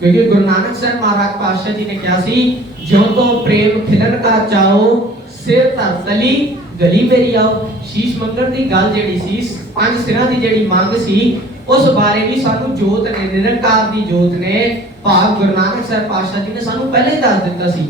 ਕਿਉਂਕਿ ਗੁਰੂ ਨਾਨਕ ਸਾਹਿਬ ਮਹਾਰਾਜ ਪਾਤਸ਼ਾਹ ਜੀ ਨੇ ਕਿਹਾ ਸੀ, ਜੋ ਤੋਂ ਪ੍ਰੇਮ ਖਿਲਣ ਕਾ ਚਾਓ ਸਿਰ ਧਰ ਤਲੀ ਗਲੀ ਮੇਰੀ ਆਓ। ਸ਼ੀਸ਼ ਮੰਗਣ ਦੀ ਗੱਲ ਜਿਹੜੀ ਸੀ, 5 ਸਿਰਾਂ ਦੀ ਜਿਹੜੀ ਮੰਗ ਸੀ, ਉਸ ਬਾਰੇ ਵੀ ਸਾਨੂੰ ਜੋਤ ਨੇ, ਨਿਰੰਕਾਰ ਦੀ ਜੋਤ ਨੇ, ਭਾਵ ਗੁਰੂ ਨਾਨਕ ਸਾਹਿਬ ਪਾਤਸ਼ਾਹ ਜੀ ਨੇ ਸਾਨੂੰ ਪਹਿਲੇ ਹੀ ਦੱਸ ਦਿੱਤਾ ਸੀ।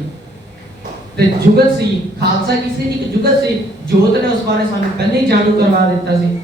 ਤੇ ਜੁਗਤ ਸੀ, ਖਾਲਸਾ ਕਿਸੇ ਦੀ ਇੱਕ ਜੁਗਤ ਸੀ, ਜੋਤ ਨੇ ਉਸ ਬਾਰੇ ਸਾਨੂੰ ਪਹਿਲੇ ਹੀ ਜਾਣੂ ਕਰਵਾ ਦਿੱਤਾ ਸੀ।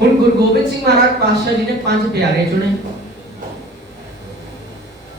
ਹੁਣ ਗੁਰੂ ਗੋਬਿੰਦ ਸਿੰਘ ਮਹਾਰਾਜ ਪਾਤਸ਼ਾਹ ਜੀ ਨੇ 5 ਪਿਆਰੇ ਚੁਣੇ।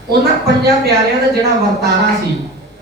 ਉਹਨਾਂ 5 ਪਿਆਰਿਆਂ ਦਾ ਜਿਹੜਾ ਵਰਤਾਰਾ ਸੀ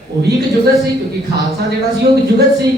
ਉਹ ਵੀ ਇੱਕ ਜੁਗਤ ਸੀ, ਕਿਉਂਕਿ ਖਾਲਸਾ ਜਿਹੜਾ ਸੀ ਉਹ ਇੱਕ ਜੁਗਤ ਸੀ।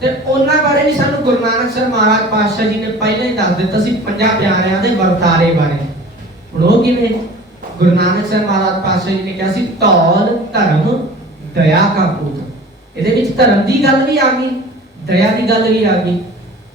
ਤੇ ਉਹਨਾਂ ਬਾਰੇ ਵੀ ਸਾਨੂੰ ਗੁਰੂ ਨਾਨਕ ਸਾਹਿਬ ਮਹਾਰਾਜ ਪਾਤਸ਼ਾਹ ਜੀ ਨੇ ਪਹਿਲਾਂ ਹੀ ਦੱਸ ਦਿੱਤਾ ਸੀ 5 ਪਿਆਰਿਆਂ ਦੇ ਵਰਤਾਰੇ ਬਾਰੇ। ਹੁਣ ਉਹ ਕਿਵੇਂ? ਗੁਰੂ ਨਾਨਕ ਸਾਹਿਬ ਮਹਾਰਾਜ ਪਾਤਸ਼ਾਹ ਜੀ ਨੇ ਕਿਹਾ ਸੀ, ਧੌਲ ਧਰਮ ਦਇਆ ਕਾ ਪੂਤ। ਇਹਦੇ ਵਿੱਚ ਧਰਮ ਦੀ ਗੱਲ ਵੀ ਆ ਗਈ, ਦਇਆ ਦੀ ਗੱਲ ਵੀ ਆ ਗਈ।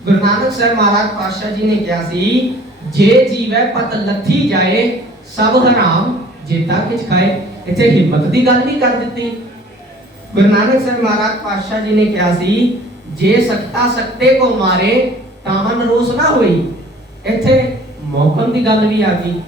ਗੁਰੂ ਨਾਨਕ ਸਾਹਿਬ ਮਹਾਰਾਜ ਪਾਤਸ਼ਾਹ ਜੀ ਨੇ ਕਿਹਾ ਸੀ, ਜੇ ਜੀਵੈ ਪਤ ਲੱਥੀ ਜਾਏ ਸਭ ਹਰਾਮ ਜੇਤਾ ਕਿਛ ਖਾਏ। ਇੱਥੇ ਹਿੰਮਤ ਦੀ ਗੱਲ ਵੀ ਕਰ ਦਿੱਤੀ। ਗੁਰੂ ਨਾਨਕ ਸਾਹਿਬ ਮਹਾਰਾਜ ਪਾਤਸ਼ਾਹ ਜੀ ਨੇ ਕਿਹਾ ਸੀ, ਜੇ ਸਕਤਾ ਸਕਤੇ ਕੋ ਮਾਰੇ ਤਾਂ ਮਨ ਰੋਸ ਨਾ ਹੋਈ। ਇੱਥੇ ਮੌਕਮ ਦੀ ਗੱਲ ਵੀ ਆ ਗਈ।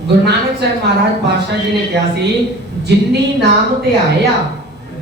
ਗੁਰੂ ਨਾਨਕ ਸਾਹਿਬ ਮਹਾਰਾਜ ਪਾਤਸ਼ਾਹ ਜੀ ਨੇ ਕਿਹਾ ਸੀ, ਜਿੰਨੀ ਨਾਮ ਧਿਆਇਆ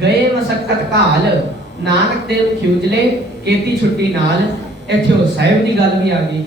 ਗਏ ਮਸਕਤ ਘਾਲ ਨਾਨਕ ਦੇਵ ਖਿਉਜਲੇ ਕੀਤੀ ਛੁੱਟੀ ਨਾਲ। ਇੱਥੇ ਉਹ ਸਾਹਿਬ ਦੀ ਗੱਲ ਵੀ ਆ ਗਈ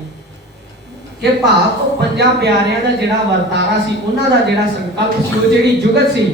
ਕਿ ਭਾਵ ਉਹ 5 ਪਿਆਰਿਆਂ ਦਾ ਜਿਹੜਾ ਵਰਤਾਰਾ ਸੀ, ਉਹਨਾਂ ਦਾ ਜਿਹੜਾ ਸੰਕਲਪ ਸੀ, ਉਹ ਜਿਹੜੀ ਜੁਗਤ ਸੀ,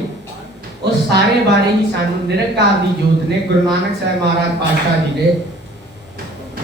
ਉਹ ਸਾਰੇ ਬਾਰੇ ਹੀ ਸਾਨੂੰ ਨਿਰੰਕਾਰ ਦੀ ਜੋਤ ਨੇ, ਗੁਰੂ ਨਾਨਕ ਸਾਹਿਬ ਮਹਾਰਾਜ ਪਾਤਸ਼ਾਹ ਜੀ ਨੇ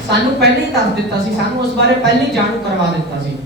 सानू पहले ही दस दिता सी, सानू उस बारे पहले ही जाणू करवा दिता सी।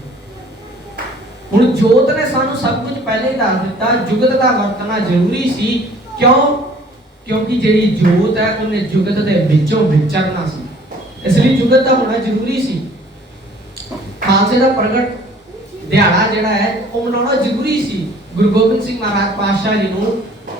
हुण जोत ने सानू सब कुछ पहले ही दस दिता। जुगत दा वरतना जरूरी सी, क्यों? क्योंकि जिहड़ी जोत है उन्हें जुगत दे विचों विचरना सी, इसलिए जुगत दा होना जरूरी सी। खालसे दा प्रगट दिहाड़ा जिहड़ा है वो मनाउणा जरूरी सी। गुरु गोबिंद सिंह महाराज पातशाह जी नूं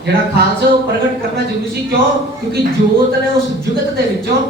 जिहड़ा खालसा वो प्रगट करना जरूरी सी, क्यों? क्योंकि जोत ने उस जुगत दे विचों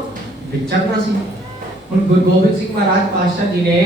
विचरना सी। हुण गुरु गोबिंद सिंह महाराज पातशाह जी ने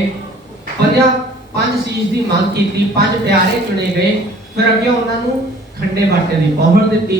पंज सीस दी मांग कीती, पंज प्यारे चुने गए, फिर अगे उन्हां नूं खंडे बाटे दी पौहड़ दित्ती,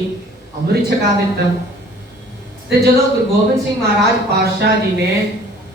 अमृत छका दिता। ते जदों गुरु गोबिंद सिंह महाराज पातशाह जी ने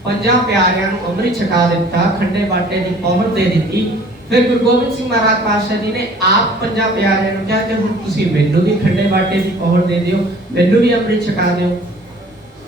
पंजां प्यारियां नूं अमृत छका दिता, खंडे बाटे दी पौहड़ दे दित्ती, फिर गुरु गोबिंद सिंह महाराज पातशाह जी ने आप पंजां प्यारियां नूं कहा कि हुण तुसीं मैनूं भी खंडे बाटे दी पौहड़ दे दिओ, मैनूं भी अमृत छका दिओ।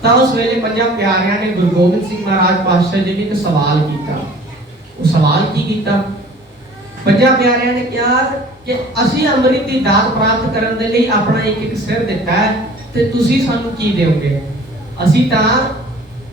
तां उस वेले पंजां प्यारियां ने गुरु गोबिंद सिंह महाराज पातशाह जी ने एक सवाल कीता। वो सवाल की कीता? पंजां प्यारियां ने कहा कि असीं अमृत दी दात प्राप्त करन दे लई अपना एक एक सिर दिता है, ते तुसीं सानूं की देओगे? असीं तां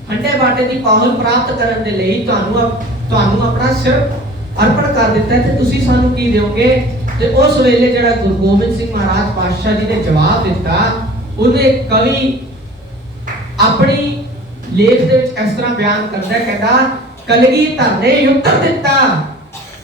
खंडे बाटे दी पौहड़ प्राप्त करन दे लई तुहानूं अपना सिर अर्पण कर दिता है, ते तुसीं सानूं की देओगे? ते उस वेले जिहड़ा गुरु गोबिंद सिंह महाराज पातशाह जी ने जवाब दिता, उन्हें कवि अपनी लेख दे विच इस तरह बयान करदा है, कहदा कलगीधर ने उत्तर दिता,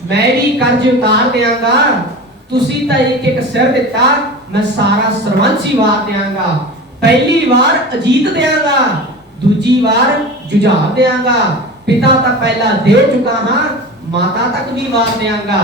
मैं भी कर्ज उतार देंगा, तुसी तां एक एक सिर दिता, मैं सारा सरवंशी वार देंगा। पहली बार अजीत देंगा, दूजी बार जुझार देंगा, पिता तां पहला दे चुका हां, माता तक भी वार देंगा।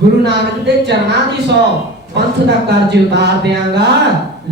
गुरु नानक दे चरणां दी सौ पंथ दा कर्ज उतार देंगा,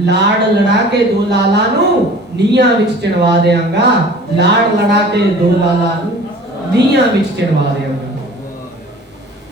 लाड़ लड़ा के दो लाला नूं नीहां विच चिणवा देंगा, लाड़ लड़ा के दो लाला नूं नीहां विच चिणवा देंगा।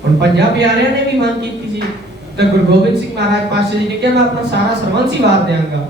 हुण पंजां प्यारियां ने भी मांग कीती सी, तो गुरु गोबिंद सिंह महाराज पातशाह जी ने कहा मैं अपना सारा सरवंश ही वार देंगा।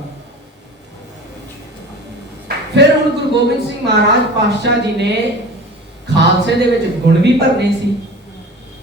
फिर हुण गुरु गोबिंद सिंह महाराज पातशाह जी ने खालसे दे विच गुण भी भरने सी।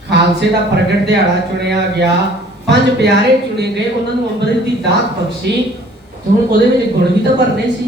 खालसे दा प्रगट दिहाड़ा चुनिया गया, पंज प्यारे चुने गए, उन्हां नूं अमृत दी दात बख्शी, ते हुण ओहदे विच गुण भी तां भरने सी।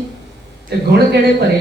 ते गुण किहड़े भरे?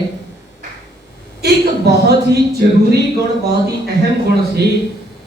एक बहुत ही जरूरी गुण, बहुत ही अहम गुण सी,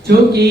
जो कि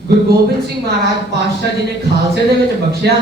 गुरु गोबिंद सिंह महाराज पातशाह जी ने खालसे दे विच बख्शिया,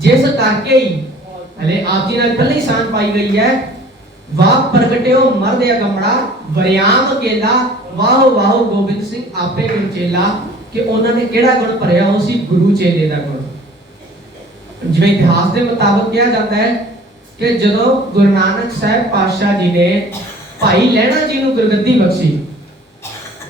जिस करके ही हले आप जी नाल पहले ही सांझ पाई गई है, वाह प्रगटियो मर्द अगमड़ा वरियाम अकेला, वाह वाह गोबिंद सिंह आपे गुरु चेला, कि उन्होंने केड़ा गुण भरिया? वो सी गुरु चेले दा गुण। जिवें इतिहास के मुताबिक कहा जाता है कि जदों गुरु नानक साहब पातशाह जी ने भाई लैणा जी नूं गुरगद्दी बख्शी,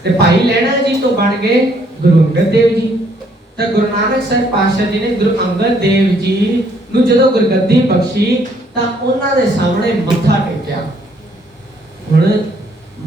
ते भाई लैणा जी तो बन गए गुरु अंगद देव जी। तो गुरु नानक साहब पातशाह जी ने गुरु अंगद देव जी नूं जदों गुरगद्दी बख्शी, तां उन्हां दे सामने मत्था टेकिया। हुण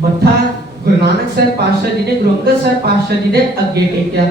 मत्था गुरु नानक साहब पातशाह जी ने गुरु अंगद साहब पातशाह जी ने अगे टेकिया,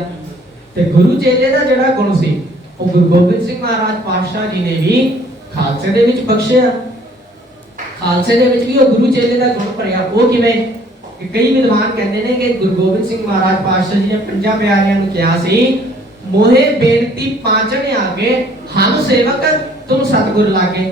ते गुरु चेले दा जिहड़ा गुण सी वो गुरु गोबिंद सिंह महाराज पातशाह जी ने भी खालसे दे विच बख्शिया। खालसे दे विच भी वो गुरु चेले दा गुण भरिया। वो किवें? कि कई विद्वान कहते हैं कि गुरु गोबिंद सिंह महाराज पातशाह जी ने पंजां प्यारियां नूं कहा सी, मोहे बेनती पांचने आगे हम सेवक तुम सतगुर लागे,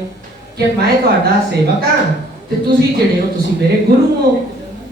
कि मैं तुहाडा सेवक हां ते तुसी जिहड़े हो तुसी मेरे गुरु हो।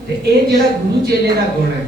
ते ये जिहड़ा गुरु चेले दा गुण है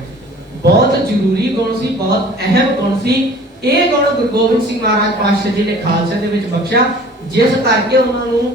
बहुत जरूरी गुण सी, बहुत अहम गुण सी। ये गुण गुरु गोबिंद सिंह महाराज पातशाह जी ने खालसे दे विच बख्शिया, जिस करके उन्हां नूं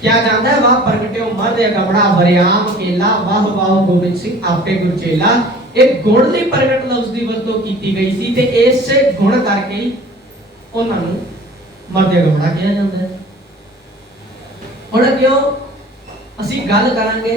क्या जानदा है, वाह प्रगटियो मर्द अगमड़ा वरियाम अकेला, वाह वाह गोबिंद सिंह आपे गुरु चेला। एक गुण ਲਈ प्रगट लफ्ज़ ਦੀ ਵਰਤੋਂ ਕੀਤੀ ਗਈ ਸੀ, ਤੇ ਇਸੇ ਗੁਣ ਕਰਕੇ ਉਹਨਾਂ ਨੂੰ ਮਰਦ ਅਗਮੜਾ ਕਿਹਾ ਜਾਂਦਾ ਹੈ। ਹੁਣ ਕਿਉਂ ਅਸੀਂ ਗੱਲ ਕਰਾਂਗੇ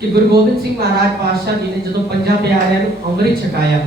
ਕਿ ਗੁਰੂ ਗੋਬਿੰਦ ਸਿੰਘ ਮਹਾਰਾਜ ਪਾਤਸ਼ਾਹ ਜੀ ਨੇ ਜਦੋਂ ਪੰਜਾਂ ਪਿਆਰਿਆਂ ਨੂੰ ਅੰਮ੍ਰਿਤ ਛਕਾਇਆ,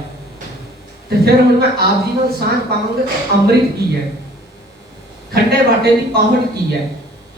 ਤੇ ਫਿਰ ਹੁਣ ਮੈਂ ਆਪ ਜੀ ਨਾਲ ਸਾਂਝ ਪਾਵਾਂਗਾ ਕਿ ਅੰਮ੍ਰਿਤ ਕੀ ਹੈ, ਖੰਡੇ ਬਾਟੇ ਦੀ ਪੌਹੜ ਕੀ ਹੈ।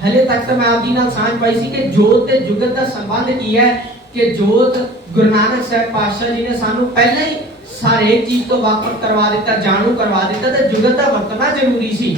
हले तक तो मैं आप जी नाल सांझ पाई सी कि जोत ते जुगत दा संबंध की है, कि जोत गुरु नानक साहब पातशाह जी ने सानू पहले ही सारे चीज तो वाकफ करवा दिता, जानू करवा दिता, ते जुगत दा वरतना जरूरी सी।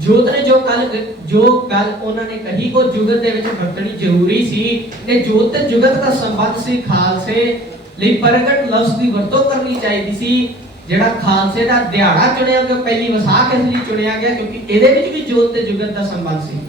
जोत ने जो गल उन्होंने कही को जुगत दे विच वरतनी जरूरी सी, ते जोत ते जुगत दा संबंध सी। खालसे लई प्रगट लफ्ज़ दी वरतों करनी चाहिदी सी। जेड़ा खालसे दा दिहाड़ा चुनिया गया, पहली विसाख इसलिए चुनिया गया क्योंकि इहदे विच भी जोत ते जुगत दा संबंध सी।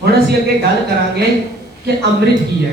हुण असीं अगे गल करांगे कि अमृत की है।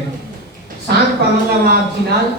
सांझ पावांगा मैं आप जी नाल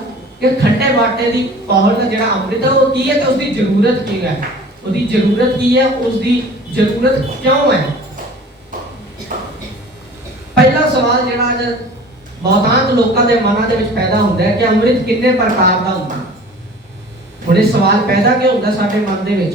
कि खट्टे बाटे दी पौड़ का जिहड़ा अमृत है वो की है ते उसकी जरूरत की है, उसकी जरूरत की है, उसकी जरूरत क्यों है। पहला सवाल जिहड़ा अज बहुतांश लोकां दे मनां दे विच पैदा हुंदा है कि अमृत कितने प्रकार दा हुंदा। हुण इह सवाल पैदा क्यों हुंदा साडे मन दे विच,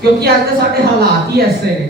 क्योंकि अज दे साडे हालात ही ऐसे ने।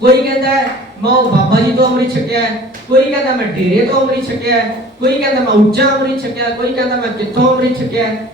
कोई कहता है मैं बाबा जी तो अमृत छकिया है, कोई कहता मैं डेरे तो अमृत छकिया है, कोई कहता मैं उच्चा अमृत छकिया, कोई कहता मैं कित्थों अमृत छकिया है।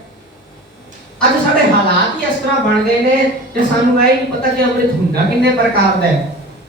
अज साडे हालात ही इस तरह बन गए ने कि सानू ये नहीं पता कि अमृत हुंदा कितने प्रकार दा है।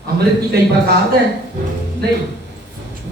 अमृत की कई प्रकार दा है नहीं।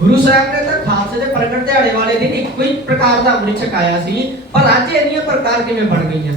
गुरु साहब ने तो खालसे दे प्रगट दिहाड़े वाले दिन इक्को ही प्रकार दा अमृत छकाया सी, पर अज इन्नियां प्रकार किवें बन गईयां।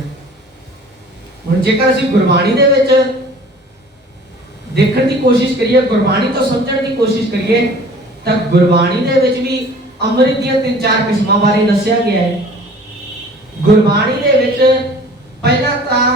हुण जेकर असीं गुरबाणी दे विच देखण दी कोशिश करिए, गुरबाणी तो समझण दी कोशिश करिए, तां गुरबाणी दे विच भी अमृत दी 3-4 किस्मां बारे दस्सिया गया है। गुरबाणी दे विच पहला तां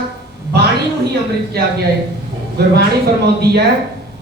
बाणी नूं ही अमृत किया गया है। गुरबाणी फरमाउंदी है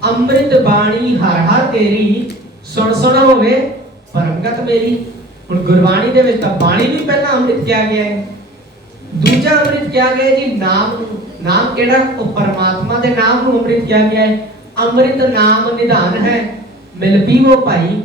अमृत बाणी हर हर तेरी सुन सुन होवे परमगत मेरी। हुण गुरबाणी दे विच तां बाणी भी पहला अमृत किया गया है। दूजा अमृत किया गया है जी नाम नूं। नाम केड़ा? वो परमात्मा दे नाम नूं अमृत किया गया है। अमृत नाम निधान है मिल पीवो भाई।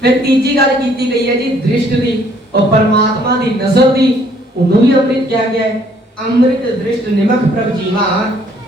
फिर तीजी गल कीती गई है जी दृष्ट दी, और परमात्मा दी नजर दी, उन्हों भी अमृत किया गया है। अमृत दृष्ट निमक प्रभ जीवा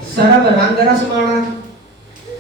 सरब रंग रस माणा।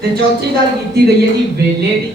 ते चौथी गल कीती गई है जी वेले दी।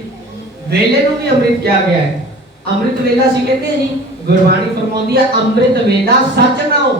वेले नूं भी अमृत किया गया है। अमृत वेला सी कहते हैं जी, गुरबाणी फरमाउंदी है अमृत वेला सच नाओ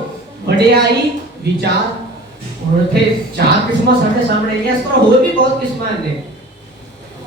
वडियाई विचार। और इत्थे 4 किस्मां साडे सामने आईयां। इस तरह होर भी बहुत किस्मां ने,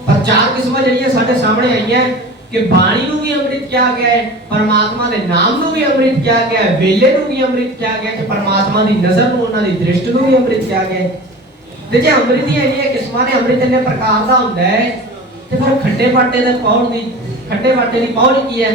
पर 4 किस्मां जिहड़ियां साडे सामने आईयां कि बाणी नूं भी अमृत किया गया है, परमात्मा दे नाम नूं भी अमृत किया गया है, वेले नूं भी अमृत किया गया है, परमात्मा दी नजर नूं, उन्हां दी दृष्टि नूं भी अमृत किया गया है। ते जे अमृत दी इन्नियां किस्मां ने, अमृत इन्ने प्रकार दा हुंदा है, ते फिर खट्टे बाटे दे पौड़ दी, खट्टे बाटे दी पौड़ की है,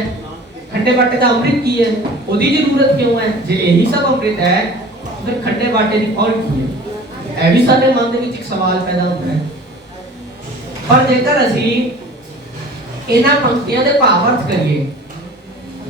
खट्टे बाटे दा अमृत की है, ओदी जरूरत क्यों है? जे यही सब अमृत है फिर खट्टे बाटे दी पौड़ की है? ऐ भी साडे मन दे विच एक सवाल पैदा हुंदा है। पर जेकर असीं इन्हां पंक्तियां दे भाव अर्थ करिए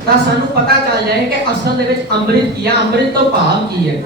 तां सानू पता चल जाए कि असल दे विच अमृत की है, अमृत तो भाव की है।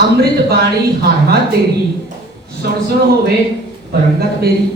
अमृत बाणी हर हर तेरी सुन सुन होवे परमगत मेरी।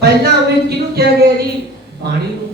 पहला अमृत किनू किया गया जी? बाणी नूं।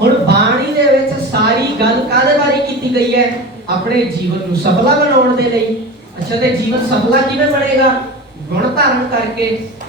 हुण बाणी दे विच सारी गल कादे बारे कीती गई है? अपने जीवन नूं सफला बनाउण दे लई। अच्छा, ते जीवन सफला किवें बनेगा? गुण धारण करके,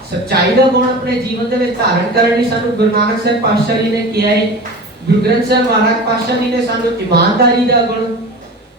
सच्चाई दा गुण अपने जीवन दे विच धारण करन लई सानू गुरु नानक साहिब पातशाह जी ने किया है। गुरु ग्रंथ साहिब महाराज पातशाह जी ने सानू ईमानदारी दा गुण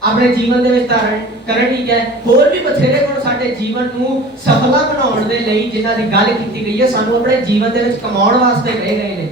अपने जीवन दे विच धारण करन लई किया है। होर भी बथेरे गुण साडे जीवन नूं सफला बनाउण दे लई जिन्हां दी गल कीती गई है, सानू अपने जीवन दे विच कमाउण वास्ते कहे गए ने।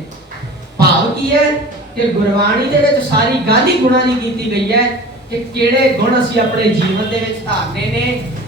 भाव की है कि गुरबाणी दे विच सारी गल ही गुणां दी कीती गई है कि किहड़े गुण असीं अपने जीवन दे विच धारने ने,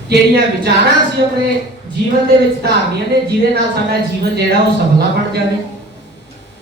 किहड़ियां विचारां असीं अपने जीवन दे विच धारनियां ने, जिहदे नाल साडा जीवन जिहड़ा वो सफला बन जावे।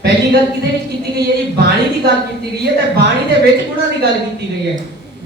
पहली गल किहदे विच कीती गई है जी? बाणी दी गल कीती गई है, ते बाणी दे विच गुणां दी गल कीती गई है।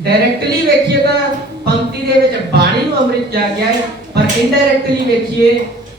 डायरेक्टली वेखिए तां पंक्ति दे विच बाणी नूं अमृत किया गया है, पर इनडायरेक्टली वेखिए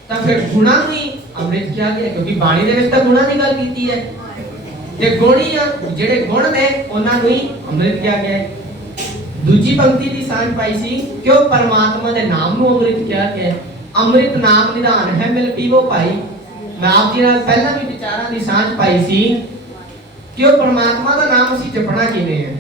तां फिर गुणां नूं ही अमृत किया गया, क्योंकि बाणी दे विच तां गुणां दी गल कीती है। ते गुण ही जिहड़े गुण ने उन्हां नूं ही अमृत किया गया है। दूजी पंक्ति दी सांझ पाई सी कि वो परमात्मा दे नाम नूं अमृत किया गया है। अमृत नाम निधान है मिल पीवो भाई। मैं आप जी नाल पहला भी विचारां दी सांझ पाई सी कि वो परमात्मा दा नाम असीं जपना किवें है,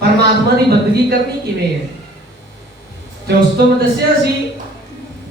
परमात्मा दी बंदगी करनी किवें है। ते उस तो मैं दस्सिया सी,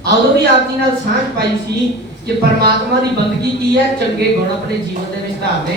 उदों भी आप जी नाल सांझ पाई सी कि परमात्मा दी बंदगी की है? चंगे गुण अपने जीवन दे विच धारने,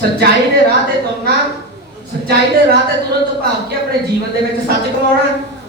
सच्चाई दे राह ते तुरना। सच्चाई दे राह ते तुरन तो भाव कि अपने जीवन दे विच सच कमाउणा।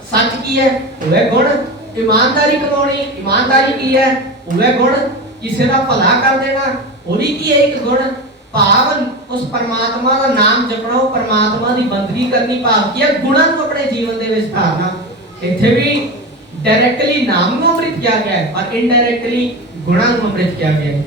सच की है? ओहे गुण। ईमानदारी कमाउणी। ईमानदारी की है? ओहे गुण। किसी दा भला कर देना, वो भी की है एक गुण। भाव उस परमात्मा दा नाम जपना, परमात्मा दी बंदगी करनी, भाव की है गुणां नूं अपने जीवन दे विच धारना। इत्थे भी डायरेक्टली नाम नूं अमृत किया गया है, पर इनडायरेक्टली गुणां नूं अमृत किया गया है।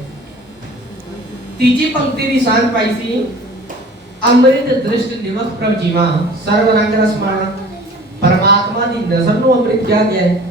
तीजी पंक्ति दी सांझ पाई सी अमृत दृष्ट निमक प्रभ जीवा सर्व रंग रस माणा। परमात्मा दी नजर नूं अमृत किया गया है।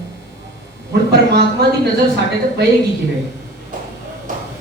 हुण परमात्मा दी नजर साडे ते पएगी किवें?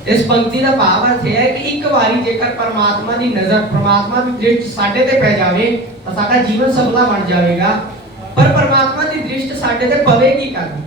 इस पंक्ति का भाव अर्थ है कि एक बारी जेकर परमात्मा की नजर परमात्मा की दृष्टि साडे ते पै जावे तो साडा जीवन सफला बन जाएगा। पर परमात्मा की दृष्टि साडे ते पवेगी कद?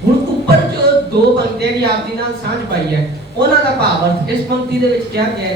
हुण ऊपर जो दो पंक्तियां की आप दी नाल सांझ पाई है उन्हां दा भाव अर्थ इस पंक्ति दे विच क्या है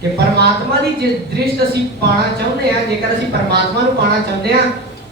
कि परमात्मा की जिस दृष्टि असीं पाना चाहुंदे आ, जेकर असीं परमात्मा नूं पाना चाहुंदे आ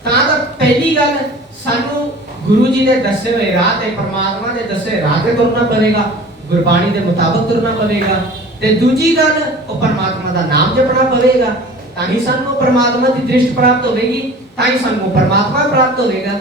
तां पहली गल सानू गुरु जी ने दसे हुए राह ते परमात्मा ने दसे राह ते तुरना पड़ेगा, गुरबाणी के मुताबिक तुरना पड़ेगा। ते दूजी गल वो परमात्मा का नाम जपना पड़ेगा, ताकि सानू परमात्मा की दृष्टि प्राप्त होगी, ताकि सानू परमात्मा प्राप्त होगा।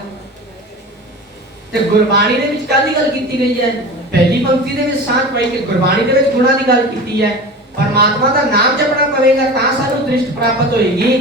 ते गुरबाणी दे विच कादी गल कीती गई है? पहली पंक्ति दे विच सांझ पाई कि गुरबाणी दे विच गुणां दी गल कीती है। परमात्मा का नाम जपना पड़ेगा तां सानू दृष्टि प्राप्त होगी।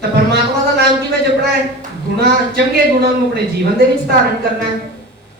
तो परमात्मा का नाम किवें जपना है? गुणा चंगे गुणों को अपने जीवन दे विच धारण करना है,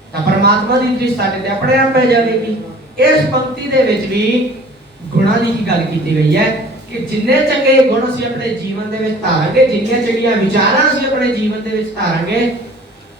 तो परमात्मा की दृष्टि साडे ते अपने आप पै जाएगी। इस पंक्ति दे विच भी गुणां दी की गल कीती गई है कि जिन्ने चंगे गुण असीं अपने जीवन दे विच धारांगे, जिन्नियां चंगियां विचारां असीं अपने जीवन दे विच धारांगे,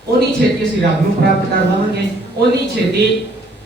उन्नी छेती असीं रब नूं प्राप्त कर लवांगे, उन्नी छेती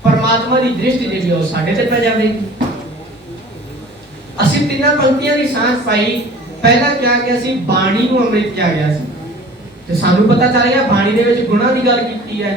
परमात्मा की दृष्टि जिहड़ी ओ साडे ते पै जाएगी। असीं तिन्नां पंक्तियां दी सांझ पाई। पहला क्या कि असीं बाणी नूं अमृत किया गया सी, ते सानू पता चल गया बाणी दे विच गुणां दी गल कीती है।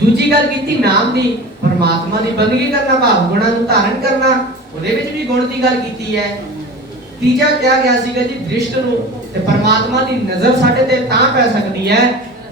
दूजी गल कीती नाम दी, परमात्मा दी बंदगी करना, भाव गुणां नूं धारण करना, ਉਹਦੇ ਵਿੱਚ ਵੀ ਗੁਣ ਦੀ ਗੱਲ ਕੀਤੀ ਹੈ। ਤੀਜਾ ਕਿਹਾ ਗਿਆ ਸੀਗਾ ਜੀ ਦ੍ਰਿਸ਼ਟ ਨੂੰ, ਤੇ ਪਰਮਾਤਮਾ ਦੀ ਨਜ਼ਰ ਸਾਡੇ ਤੇ ਤਾਂ ਪੈ ਸਕਦੀ ਹੈ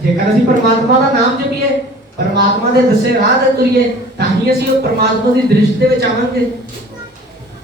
ਜੇਕਰ ਅਸੀਂ ਪਰਮਾਤਮਾ ਦਾ ਨਾਮ ਜਪੀਏ, ਪਰਮਾਤਮਾ ਦੇ ਦੱਸੇ ਰਾਹ ਤੇ ਤੁਰੀਏ, ਤਾਂ ਹੀ ਅਸੀਂ ਉਹ ਪਰਮਾਤਮਾ ਦੀ ਦ੍ਰਿਸ਼ਟ ਦੇ ਵਿੱਚ ਆਵਾਂਗੇ।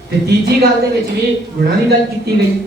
ਤੇ ਤੀਜੀ ਗੱਲ ਦੇ ਵਿੱਚ ਵੀ ਗੁਣਾਂ ਦੀ ਗੱਲ ਕੀਤੀ ਗਈ।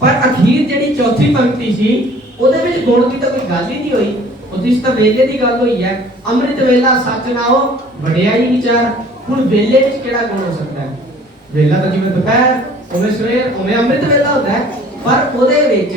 ਪਰ ਅਖੀਰ ਜਿਹੜੀ ਚੌਥੀ ਪੰਕਤੀ ਸੀ ਉਹਦੇ ਵਿੱਚ ਗੁਣ ਦੀ ਤਾਂ ਕੋਈ ਗੱਲ ਹੀ ਨਹੀਂ ਹੋਈ, ਉਹਦੀ ਤਾਂ ਵੇਲੇ ਦੀ ਗੱਲ ਹੋਈ ਹੈ। ਅੰਮ੍ਰਿਤ ਵੇਲਾ ਸੱਚ ਨਾਓ ਵਡਿਆਈ ਵਿਚਾਰ। ਹੁਣ ਵੇਲੇ ਵਿੱਚ ਕਿਹੜਾ ਗੁਣ ਹੋ ਸਕਦਾ ਹੈ? ਵੇਲਾ ਤਾਂ ਜਿਵੇਂ ਦੁਪਹਿਰ, ਉਵੇਂ ਸਵੇਰ, ਉਵੇਂ ਅੰਮ੍ਰਿਤ ਵੇਲਾ ਹੁੰਦਾ ਹੈ, ਪਰ ਉਹਦੇ ਵਿੱਚ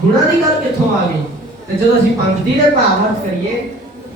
ਗੁਣਾਂ ਦੀ ਗੱਲ ਕਿੱਥੋਂ ਆ ਗਈ? ਤੇ ਜਦੋਂ ਅਸੀਂ ਪੰਕਤੀ ਦੇ ਭਾਵ ਅਰਥ ਕਰੀਏ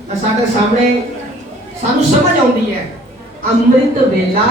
ਤਾਂ ਸਾਡੇ ਸਾਹਮਣੇ ਸਾਨੂੰ ਸਮਝ ਆਉਂਦੀ ਹੈ ਅੰਮ੍ਰਿਤ ਵੇਲਾ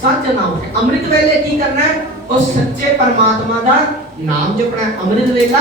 ਸੱਚ ਨਾਮ। ਅੰਮ੍ਰਿਤ ਵੇਲੇ ਕੀ ਕਰਨਾ ਹੈ? ਉਹ ਸੱਚੇ ਪਰਮਾਤਮਾ ਦਾ ਨਾਮ ਜਪਣਾ ਹੈ। ਅੰਮ੍ਰਿਤ ਵੇਲਾ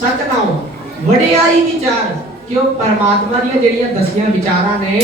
ਸੱਚ ਨਾਮ ਵਡਿਆਈ ਵਿਚਾਰ, ਕਿ ਉਹ ਪਰਮਾਤਮਾ ਦੀਆਂ ਜਿਹੜੀਆਂ ਦਸੀਆਂ ਵਿਚਾਰਾਂ ਨੇ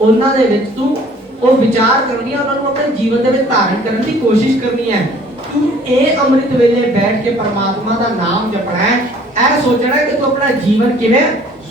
ਉਹਨਾਂ ਦੇ ਵਿੱਚ ਤੂੰ ਉਹ ਵਿਚਾਰ ਕਰਨੀ ਹੈ, ਉਹਨਾਂ ਨੂੰ ਆਪਣੇ ਜੀਵਨ ਦੇ ਵਿੱਚ ਧਾਰਨ ਕਰਨ ਦੀ ਕੋਸ਼ਿਸ਼ ਕਰਨੀ ਹੈ। ਤੂੰ ਇਹ ਅੰਮ੍ਰਿਤ ਵੇਲੇ ਬੈਠ ਕੇ ਪਰਮਾਤਮਾ ਦਾ ਨਾਮ ਜਪਣਾ ਹੈ, ਇਹ ਸੋਚਣਾ ਹੈ ਕਿ ਤੂੰ ਆਪਣਾ ਜੀਵਨ ਕਿਵੇਂ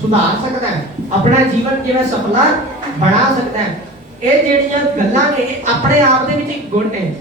ਸੁਧਾਰ ਸਕਦਾ ਹੈ, ਆਪਣਾ ਜੀਵਨ ਕਿਵੇਂ ਸਫਲਾ ਬਣਾ ਸਕਦਾ ਹੈ। ਇਹ ਜਿਹੜੀਆਂ ਗੱਲਾਂ ਨੇ ਆਪਣੇ ਆਪ ਦੇ ਵਿੱਚ ਇੱਕ ਗੁਣ ਨੇ।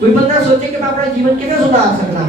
ਕੋਈ ਬੰਦਾ ਸੋਚੇ ਕਿ ਮੈਂ ਆਪਣਾ ਜੀਵਨ ਕਿਵੇਂ ਸੁਧਾਰ ਸਕਦਾ,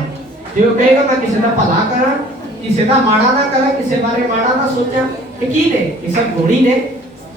ਜੇ ਉਹ ਕਹੇਗਾ ਮੈਂ ਕਿਸੇ ਦਾ ਭਲਾ ਕਰਾਂ, ਕਿਸੇ ਦਾ ਮਾੜਾ ਨਾ ਕਰਾਂ, ਕਿਸੇ ਬਾਰੇ ਮਾੜਾ ਨਾ ਸੋਚਾਂ, ਇਹ ਕੀ ਨੇ? ਇਹ ਸਭ ਗੁਣ ਹੀ ਨੇ।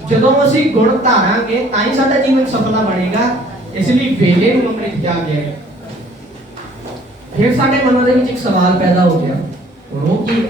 ਜਦੋਂ ਅਸੀਂ ਗੁਣ ਧਾਰਾਂਗੇ ਤਾਂ ਹੀ ਸਾਡਾ ਜੀਵਨ ਸਫਲਾ ਬਣੇਗਾ। ਇਸ ਲਈ ਵੇਲੇ ਨੂੰ ਅੰਮ੍ਰਿਤ ਕਿਹਾ ਗਿਆ ਹੈ। ਫਿਰ ਸਾਡੇ ਮਨਾਂ ਦੇ ਵਿੱਚ ਇੱਕ ਸਵਾਲ ਪੈਦਾ ਹੋ ਗਿਆ, ਉਹ ਕੀ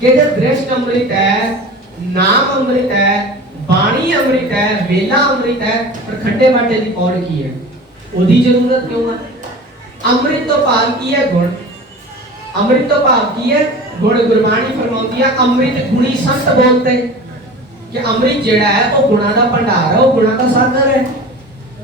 ਕਿ ਜੇ ਦ੍ਰਿਸ਼ਟ ਅੰਮ੍ਰਿਤ ਹੈ, ਨਾਮ ਅੰਮ੍ਰਿਤ ਹੈ, ਬਾਣੀ ਅੰਮ੍ਰਿਤ ਹੈ, ਵੇਲਾ ਅੰਮ੍ਰਿਤ ਹੈ, ਪਰ ਖੰਡੇ ਬਾਟੇ ਦੀ ਪੌੜ ਕੀ ਹੈ? ਉਹਦੀ ਜ਼ਰੂਰਤ ਕਿਉਂ ਹੈ? ਅੰਮ੍ਰਿਤ ਤੋਂ ਭਾਵ ਕੀ ਹੈ? ਗੁਣ। ਅੰਮ੍ਰਿਤ ਤੋਂ ਭਾਵ ਕੀ ਹੈ? ਗੁਣ। ਗੁਰਬਾਣੀ ਫਰਮਾਉਂਦੀ ਹੈ ਅੰਮ੍ਰਿਤ ਗੁਣੀ ਸੰਤ ਬੋਲਤੇ, ਕਿ ਅੰਮ੍ਰਿਤ ਜਿਹੜਾ ਹੈ ਉਹ ਗੁਣਾਂ ਦਾ ਭੰਡਾਰ ਹੈ, ਉਹ ਗੁਣਾਂ ਦਾ ਸਾਗਰ ਹੈ।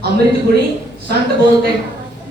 ਅੰਮ੍ਰਿਤ ਗੁਣੀ ਸੰਤ ਬੋਲਤੇ,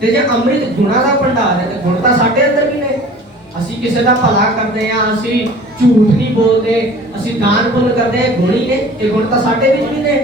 ਤੇ ਜੇ ਅੰਮ੍ਰਿਤ ਗੁਣਾਂ ਦਾ ਭੰਡਾਰ ਹੈ ਤੇ ਗੁਣ ਤਾਂ ਸਾਡੇ ਅੰਦਰ ਵੀ ਨੇ। ਅਸੀਂ ਕਿਸੇ ਦਾ ਭਲਾ ਕਰਦੇ ਹਾਂ, ਅਸੀਂ ਝੂਠ ਨਹੀਂ ਬੋਲਦੇ, ਅਸੀਂ ਦਾਨ ਪੁੰਨ ਕਰਦੇ ਹਾਂ, ਗੁਣ ਹੀ ਨੇ, ਇਹ ਗੁਣ ਤਾਂ ਸਾਡੇ ਵਿੱਚ ਵੀ ਨੇ।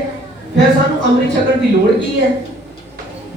ਫਿਰ ਸਾਨੂੰ ਅੰਮ੍ਰਿਤ ਛਕਣ ਦੀ ਲੋੜ ਕੀ ਹੈ?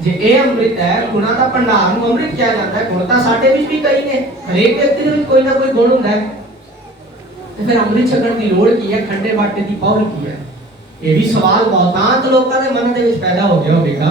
ਜੇ ਇਹ ਅੰਮ੍ਰਿਤ ਹੈ, ਗੁਣਾਂ ਦਾ ਭੰਡਾਰ ਨੂੰ ਅੰਮ੍ਰਿਤ ਕਿਹਾ ਜਾਂਦਾ ਹੈ, ਗੁਣ ਤਾਂ ਸਾਡੇ ਵਿੱਚ ਵੀ ਕਈ ਨੇ, ਹਰੇਕ ਵਿਅਕਤੀ ਦੇ ਵਿੱਚ ਕੋਈ ਨਾ ਕੋਈ ਗੁਣ ਹੁੰਦਾ ਹੈ, ਤੇ ਫਿਰ ਅੰਮ੍ਰਿਤ ਛਕਣ ਦੀ ਲੋੜ ਕੀ ਹੈ? ਖੰਡੇ ਬਾਟੇ ਦੀ ਪੌੜ ਕੀ ਹੈ? ਇਹ ਵੀ ਸਵਾਲ ਬਹੁਤਾਂਤ ਲੋਕਾਂ ਦੇ ਮਨ ਦੇ ਵਿੱਚ ਪੈਦਾ ਹੋ ਗਿਆ ਹੋਵੇਗਾ।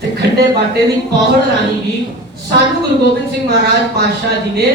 ਤੇ ਖੰਡੇ ਬਾਟੇ ਦੀ ਪੌੜ ਰਾਹੀਂ ਵੀ ਸਾਨੂੰ ਗੁਰੂ ਗੋਬਿੰਦ ਸਿੰਘ ਮਹਾਰਾਜ ਪਾਤਸ਼ਾਹ ਜੀ ਨੇ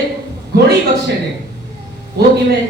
ਗੁਣ ਹੀ ਬਖਸ਼ੇ ਨੇ। ਉਹ ਕਿਵੇਂ?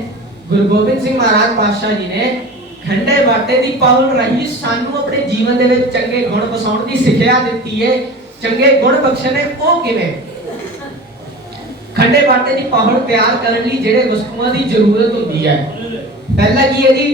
ਗੁਰੂ ਗੋਬਿੰਦ ਸਿੰਘ ਮਹਾਰਾਜ ਪਾਤਸ਼ਾਹ ਜੀ ਨੇ ਖੰਡੇ ਬਾਟੇ ਦੀ ਪੌੜ ਰਾਹੀਂ ਸਾਨੂੰ ਆਪਣੇ ਜੀਵਨ ਦੇ ਵਿੱਚ ਚੰਗੇ ਗੁਣ ਵਸਾਉਣ ਦੀ ਸਿੱਖਿਆ ਦਿੱਤੀ ਹੈ, ਚੰਗੇ ਗੁਣ ਬਖਸ਼ੇ ਨੇ। ਉਹ ਕਿਵੇਂ? ਖੰਡੇ ਬਾਟੇ ਦੀ ਪੌੜ ਤਿਆਰ ਕਰਨ ਲਈ ਜਿਹੜੇ ਵਸਤੂਆਂ ਦੀ ਜ਼ਰੂਰਤ ਹੁੰਦੀ ਹੈ, ਪਹਿਲਾ ਕੀ ਹੈ ਜੀ?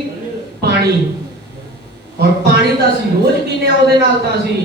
ਪਾਣੀ। ਔਰ ਪਾਣੀ ਤਾਂ ਅਸੀਂ ਰੋਜ਼ ਪੀਂਦੇ ਹਾਂ, ਉਹਦੇ ਨਾਲ ਤਾਂ ਅਸੀਂ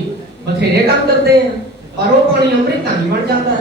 ਬਥੇਰੇ ਕੰਮ ਕਰਦੇ ਹਾਂ, ਪਰ ਉਹ ਪਾਣੀ ਅੰਮ੍ਰਿਤ ਨਹੀਂ ਬਣ ਜਾਂਦਾ।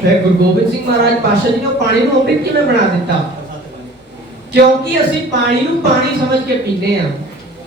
ਫਿਰ ਗੁਰੂ ਗੋਬਿੰਦ ਸਿੰਘ ਮਹਾਰਾਜ ਪਾਤਸ਼ਾਹ ਜੀ ਨੇ ਪਾਣੀ ਨੂੰ ਅੰਮ੍ਰਿਤ ਕਿਵੇਂ ਬਣਾ ਦਿੱਤਾ? ਕਿਉਂਕਿ ਅਸੀਂ ਪਾਣੀ ਨੂੰ ਪਾਣੀ ਸਮਝ ਕੇ ਪੀਂਦੇ ਹਾਂ,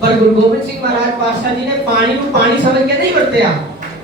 ਪਰ ਗੁਰੂ ਗੋਬਿੰਦ ਸਿੰਘ ਮਹਾਰਾਜ ਪਾਤਸ਼ਾਹ ਜੀ ਨੇ ਪਾਣੀ ਨੂੰ ਪਾਣੀ ਸਮਝ ਕੇ ਨਹੀਂ ਵਰਤਿਆ,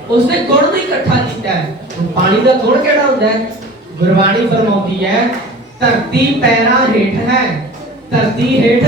ਉਸਨੇ ਗੁਣ ਨੂੰ ਇਕੱਠਾ ਕੀਤਾ ਹੈ। ਪਾਣੀ ਦਾ ਗੁਣ ਕਿਹੜਾ ਹੁੰਦਾ ਹੈ? ਗੁਰਬਾਣੀ ਫਰਮਾਉਂਦੀ ਹੈ ਧਰਤੀ ਪੈਰਾਂ ਹੇਠ ਹੈ, ਧਰਤੀ ਹੇਠ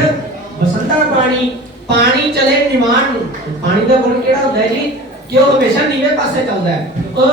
ਬਸੰਤਾ ਪਾਣੀ, पानी चले निवान नूं। पानी का गुण किहड़ा हुंदा है जी कि वो हमेशा नीवे पासे चलदा है। तो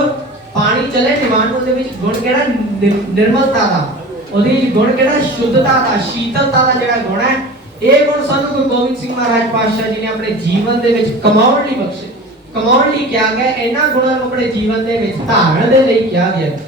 पानी चले निवान नूं दे विच गुण किहड़ा निर्मलता दा, ओहदी गुण किहड़ा शुद्धता दा, शीतलता दा जिहड़ा गुण है, ਇਹ ਗੁਣ ਸਾਨੂੰ ਗੁਰੂ ਗੋਬਿੰਦ ਸਿੰਘ ਮਹਾਰਾਜ ਪਾਤਸ਼ਾਹ ਜੀ ਨੇ ਆਪਣੇ ਜੀਵਨ ਦੇ ਵਿੱਚ ਕਮਾਉਣ ਲਈ ਬਖਸ਼ੇ, ਕਮਾਉਣ ਲਈ ਕਿਹਾ ਗਿਆ। ਇਹਨਾਂ ਗੁਣਾਂ ਨੂੰ ਆਪਣੇ ਜੀਵਨ ਦੇ ਵਿੱਚ ਧਾਰਨ ਦੇ ਲਈ ਕਿਹਾ ਗਿਆ।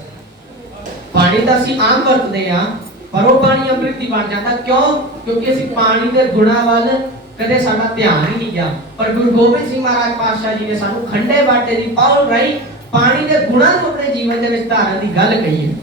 ਪਾਣੀ ਤਾਂ ਅਸੀਂ ਆਮ ਵਰਤਦੇ ਆ, ਪਰ ਉਹ ਪਾਣੀ ਅੰਮ੍ਰਿਤ ਦੀ ਬਣ ਜਾਂਦਾ। ਕਿਉਂ? ਕਿਉਂਕਿ ਅਸੀਂ ਪਾਣੀ ਦੇ ਗੁਣਾਂ ਵੱਲ ਕਦੇ ਸਾਡਾ ਧਿਆਨ ਹੀ ਨਹੀਂ ਗਿਆ। ਪਰ ਗੁਰੂ ਗੋਬਿੰਦ ਸਿੰਘ ਮਹਾਰਾਜ ਪਾਤਸ਼ਾਹ ਜੀ ਨੇ ਸਾਨੂੰ ਖੰਡੇ ਬਾਟੇ ਦੀ ਪਹੁਲ ਰਾਹੀਂ ਪਾਣੀ ਦੇ ਗੁਣਾਂ ਨੂੰ ਆਪਣੇ ਜੀਵਨ ਦੇ ਵਿੱਚ ਧਾਰਨ ਦੀ ਗੱਲ ਕਹੀ ਹੈ।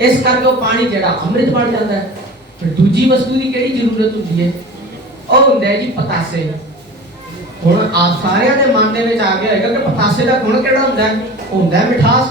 ਇਸ ਕਰਕੇ ਉਹ ਪਾਣੀ ਜਿਹੜਾ ਅੰਮ੍ਰਿਤ ਬਣ ਜਾਂਦਾ ਹੈ। फिर दूजी वस्तु की केड़ी जरूरत होती है? ਉਹ ਹੁੰਦਾ ਹੈ ਜੀ ਪਤਾਸੇ। ਹੁਣ ਆਪ ਸਾਰਿਆਂ ਦੇ ਮਨ ਦੇ ਵਿੱਚ ਆ ਗਿਆ ਹੋਵੇਗਾ ਕਿ ਪਤਾਸੇ ਦਾ ਗੁਣ ਕਿਹੜਾ ਹੁੰਦਾ ਹੈ? ਉਹ ਹੁੰਦਾ ਹੈ ਮਿਠਾਸ।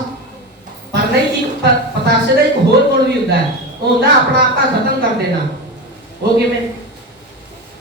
ਪਰ ਨਹੀਂ, ਇੱਕ ਪਤਾਸੇ ਦਾ ਇੱਕ ਹੋਰ ਗੁਣ ਵੀ ਹੁੰਦਾ ਹੈ, ਉਹ ਹੁੰਦਾ ਆਪਣਾ ਆਪਾ ਖਤਮ ਕਰ ਦੇਣਾ। ਉਹ ਕਿਵੇਂ?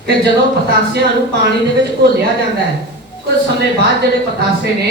ਕਿ ਜਦੋਂ ਪਤਾਸਿਆਂ ਨੂੰ ਪਾਣੀ ਦੇ ਵਿੱਚ ਘੋਲਿਆ ਜਾਂਦਾ ਹੈ, ਕੁਝ ਸਮੇਂ ਬਾਅਦ ਜਿਹੜੇ ਪਤਾਸੇ ਨੇ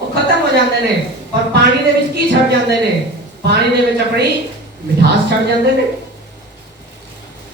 ਉਹ ਖਤਮ ਹੋ ਜਾਂਦੇ ਨੇ, ਪਰ ਪਾਣੀ ਦੇ ਵਿੱਚ ਕੀ ਛੱਡ ਜਾਂਦੇ ਨੇ? ਪਾਣੀ ਦੇ ਵਿੱਚ ਆਪਣੀ ਮਿਠਾਸ ਛੱਡ ਜਾਂਦੇ ਨੇ।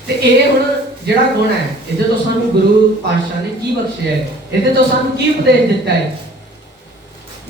ਤੇ ਇਹ ਹੁਣ ਜਿਹੜਾ ਗੁਣ ਹੈ, ਇਹਦੇ ਤੋਂ ਸਾਨੂੰ ਗੁਰੂ ਪਾਤਸ਼ਾਹ ਨੇ ਕੀ ਬਖਸ਼ਿਆ ਹੈ? ਇਹਦੇ ਤੋਂ ਸਾਨੂੰ ਕੀ ਉਪਦੇਸ਼ ਦਿੱਤਾ ਹੈ?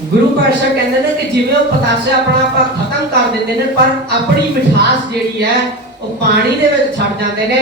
ਗੁਰੂ ਪਾਤਸ਼ਾਹ ਕਹਿੰਦੇ ਨੇ ਕਿ ਜਿਵੇਂ ਉਹ ਪਤਾਸੇ ਆਪਣਾ ਆਪਾ ਖਤਮ ਕਰ ਦਿੰਦੇ ਨੇ, ਪਰ ਆਪਣੀ ਮਿਠਾਸ ਜਿਹੜੀ ਹੈ ਉਹ ਪਾਣੀ ਦੇ ਵਿੱਚ ਛੱਡ ਜਾਂਦੇ ਨੇ,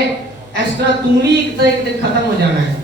ਇਸ ਤਰ੍ਹਾਂ ਤੂੰ ਵੀ ਇੱਕ ਤਾਂ ਇੱਕ ਦਿਨ ਖਤਮ ਹੋ ਜਾਣਾ ਹੈ।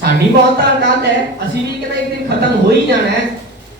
ਸਾਡੀ ਬਹੁਤ ਤਾਕਤ ਹੈ, ਅਸੀਂ ਵੀ ਇੱਕ ਨਾ ਇੱਕ ਦਿਨ ਖਤਮ ਹੋ ਹੀ ਜਾਣਾ ਹੈ।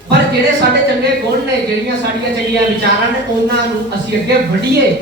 ਪਰ ਜਿਹੜੇ ਸਾਡੇ ਚੰਗੇ ਗੁਣ ਨੇ, ਜਿਹੜੀਆਂ ਸਾਡੀਆਂ ਚੰਗੀਆਂ ਵਿਚਾਰਾਂ ਨੇ, ਉਹਨਾਂ ਨੂੰ ਅਸੀਂ ਅੱਗੇ ਵਧੀਏ,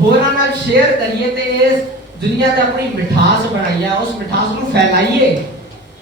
ਹੋਰਾਂ ਨਾਲ ਸ਼ੇਅਰ ਕਰੀਏ ਤੇ ਇਸ दुनिया ते अपनी मिठास बनाई, उस मिठास को फैलाइए।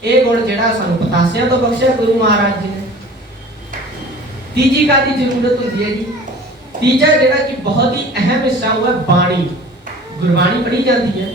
ये गुण जेड़ा सानू पतासियां तो बख्शिया गुरु महाराज जी ने। तीजी का दी जरूरत होती है जी, तीजा जेड़ा कि बहुत ही अहम हिस्सा हुआ बाणी। गुरबाणी पढ़ी जाती है।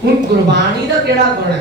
हुण गुरबाणी दा केड़ा गुण है?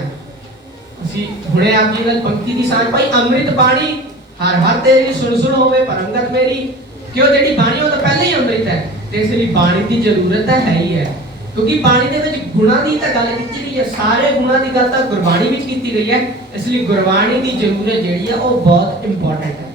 असी हुणे आप जी नाल पंक्ति दी सांझ पाई, अमृत बाणी हर हर तेरी सुन सुन होवे परमगत मेरी। क्यों? जेड़ी बाणी वो तो पहले ही अमृत है, ते इसलिए बाणी दी जरूरत है ही है। क्योंकि बाणी दे विच गुणां दी तां गल कीती गई है, सारे गुणां दी गल तां गुरबाणी विच कीती गई है, इसलिए गुरबाणी दी जरूरत जेहड़ी है वो बहुत इंपॉर्टेंट है।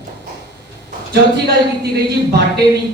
चौथी गल कीती गई जी बाटे दी।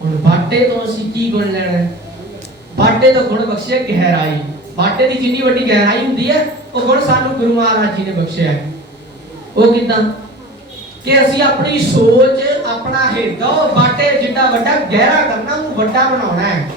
हुण बाटे तो असीं की गुण लेना है? बाटे तो गुण बख्शिया गहराई। बाटे दी जिन्नी वड्डी गहराई हुंदी है, वो गुण सानू गुरु महाराज जी ने बख्शिया है। वो किदां कि असीं अपनी सोच, अपना हिरदा बाटे जिड्डा वड्डा गहरा करना, वो वड्डा बनाउणा है।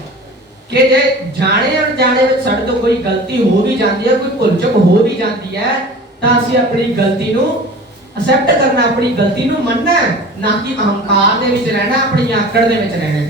कि जे जाने अनजाने में साडे तो कोई गलती हो भी जाती है, कोई भुल चुक हो भी जाती है, तो असीं अपनी गलती नूं एक्सेप्ट करना, अपनी गलती नूं मनना, ना कि अहंकार दे विच रहना, अपनी आकड़ दे विच रहना।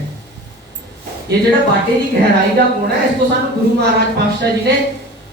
ये जेड़ा बाटे दी गहराई दा गुण है, इसको सानू गुरु महाराज पातशाह जी ने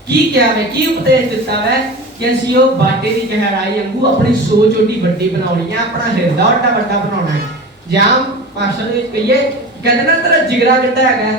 की किया है, की उपदेश दिता है कि असीं ओ बाटे दी गहराई वांगू अपनी सोच ओडी वड्डी बनाउणी है, अपना हिरदा ओडा वड्डा बनाउणा है। जाम भाषा दे विच कहिए कहंदे ना तेरा जिगरा किड्डा हैगा,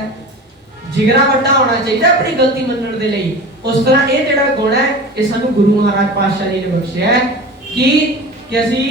जिगरा वड्डा होना चाहिए अपनी गलती मनण दे लई। उस तरह ये जेड़ा गुण है, ये सानू गुरु महाराज पातशाह जी ने बख्शिया है कि असीं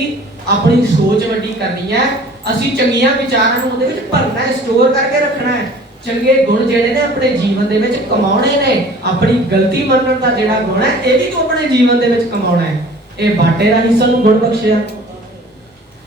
अपनी सोच वड्डी करनी है, असीं चंगीਆਂ विचारां ਨੂੰ ਉਹਦੇ ਵਿੱਚ ਭਰਨਾ ਹੈ, स्टोर करके रखना है। चंगे गुण ਜਿਹੜੇ ਨੇ ਆਪਣੇ ਜੀਵਨ ਦੇ ਵਿੱਚ ਕਮਾਉਣੇ ਨੇ। ਆਪਣੀ ਗਲਤੀ ਮੰਨਣ ਦਾ ਜਿਹੜਾ ਗੁਣ ਹੈ, ਇਹ ਵੀ ਤੂੰ ਆਪਣੇ ਜੀਵਨ ਦੇ ਵਿੱਚ ਕਮਾਉਣਾ ਹੈ। ਇਹ ਬਾਟੇ ਰਾਹੀਂ ਸਾਨੂੰ ਗੁਣ ਬਖਸ਼ਿਆ।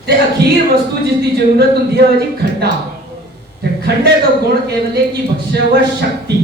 ਤੇ ਅਖੀਰ ਵਸਤੂ ਜਿਸ ਦੀ ਜ਼ਰੂਰਤ ਹੁੰਦੀ ਹੈ ਉਹ ਜੀ ਖੰਡਾ। ਤੇ ਖੰਡੇ ਤੋਂ ਗੁਣ ਕੇਵਲ ਇੱਕ ਹੀ ਬਖਸ਼ਿਆ ਹੋਇਆ, ਸ਼ਕਤੀ।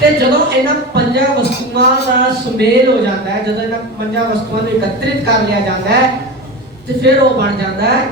ਤੇ ਜਦੋਂ ਇਹਨਾਂ ਪੰਜਾਂ ਵਸਤੂਆਂ ਦਾ ਸੁਮੇਲ ਹੋ ਜਾਂਦਾ ਹੈ, ਜਦੋਂ ਇਹਨਾਂ ਪੰਜਾਂ ਵਸਤੂਆਂ ਨੂੰ ਇਕੱਤਰਿਤ ਕਰ ਲਿਆ ਜਾਂਦਾ ਹੈ, ਤੇ ਫਿਰ ਉਹ ਬਣ ਜਾਂਦਾ ਹੈ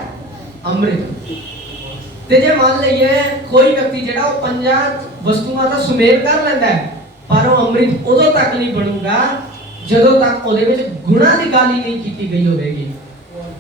ਅੰਮ੍ਰਿਤ। ਤੇ ਜੇ ਮੰਨ ਲਈਏ ਕੋਈ ਵਿਅਕਤੀ ਜਿਹੜਾ ਉਹ ਪੰਜਾਂ ਵਸਤੂਆਂ ਦਾ ਸੁਮੇਲ ਕਰ ਲੈਂਦਾ ਹੈ, ਪਰ ਉਹ ਅੰਮ੍ਰਿਤ ਉਦੋਂ ਤੱਕ ਨਹੀਂ ਬਣੂਗਾ ਜਦੋਂ ਤੱਕ ਉਹਦੇ ਵਿੱਚ ਗੁਣਾਂ ਦੀ ਗੱਲ ਹੀ ਨਹੀਂ ਕੀਤੀ ਗਈ ਹੋਵੇਗੀ।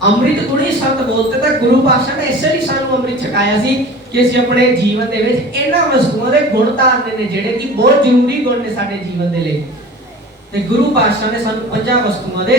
ਅੰਮ੍ਰਿਤ ਗੁਣੀ ਸੰਤ ਬੋਲਤੇ ਤਾਂ ਗੁਰੂ ਪਾਤਸ਼ਾਹ ਨੇ ਇਸੇ ਲਈ ਸਾਨੂੰ ਅੰਮ੍ਰਿਤ ਛਕਾਇਆ ਸੀ ਕਿ ਅਸੀਂ ਆਪਣੇ ਜੀਵਨ ਦੇ ਵਿੱਚ ਇਹਨਾਂ ਵਸਤੂਆਂ ਦੇ ਗੁਣ ਧਾਰਨੇ ਨੇ, ਜਿਹੜੇ ਕਿ ਬਹੁਤ ਜ਼ਰੂਰੀ ਗੁਣ ਨੇ ਸਾਡੇ ਜੀਵਨ ਦੇ ਲਈ। ਤੇ ਗੁਰੂ ਪਾਤਸ਼ਾਹ ਨੇ ਸਾਨੂੰ ਪੰਜਾਂ ਵਸਤੂਆਂ ਦੇ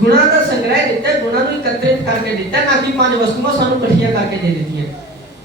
ਗੁਣਾਂ ਦਾ ਸੰਗ੍ਰਹਿ ਦਿੱਤਾ, ਗੁਣਾਂ ਨੂੰ ਇਕੱਤਰਿਤ ਕਰਕੇ ਦਿੱਤਾ, ਨਾ ਕਿ ਪੰਜ ਵਸਤੂਆਂ ਸਾਨੂੰ ਇਕੱਠੀਆਂ ਕਰਕੇ ਦੇ ਦਿੱਤੀਆਂ।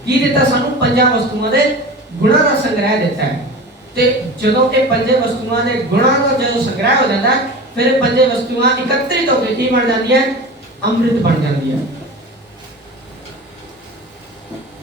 ਕੀ ਦਿੱਤਾ? ਸਾਨੂੰ ਪੰਜਾਂ ਵਸਤੂਆਂ ਦੇ ਗੁਣਾਂ ਦਾ ਸੰਗ੍ਰਹਿ ਦਿੱਤਾ ਹੈ। ਤੇ ਜਦੋਂ ਇਹ ਪੰਜੇ ਵਸਤੂਆਂ ਦੇ ਗੁਣਾਂ ਦਾ ਜਦੋਂ ਸੰਗ੍ਰਹਿ ਹੋ ਜਾਂਦਾ ਹੈ, ਫਿਰ ਇਹ ਪੰਜੇ ਵਸਤੂਆਂ ਇਕੱਤਰਿਤ ਹੋ ਕੇ ਕੀ ਬਣ ਜਾਂਦੀਆਂ? ਅੰਮ੍ਰਿਤ ਬਣ ਜਾਂਦੀ ਹੈ।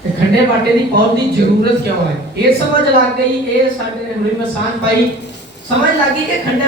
ਤੇ ਖੰਡੇ ਬਾਟੇ ਦੀ ਪੌਲ ਦੀ ਜ਼ਰੂਰਤ ਕਿਉਂ ਹੈ? ਇਹ ਸਮਝ ਲੱਗ ਗਈ, ਇਹ ਸਾਡੇ ਹੁਣੇ ਮਸਾਨ ਪਾਈ समझ लगी कि खंडे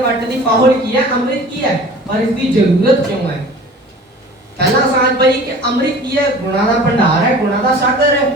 बाटे दी पौल की है, अमृत की है, पर इसकी जरूरत क्यों है? पहला समझ पाई कि अमृत की है, गुणा दा भंडार है, गुणा दा सागर है,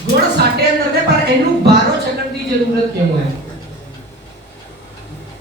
गुण साडे अंदर ने, पर इनू बाहरों छकण दी जरूरत क्यों है?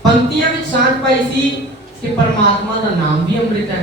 पंक्तियां में सांझ पाई सी कि परमात्मा का नाम भी अमृत है,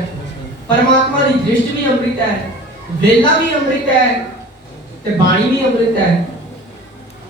परमात्मा की दृष्टि भी अमृत है, वेला भी अमृत है ते बाणी भी अमृत है।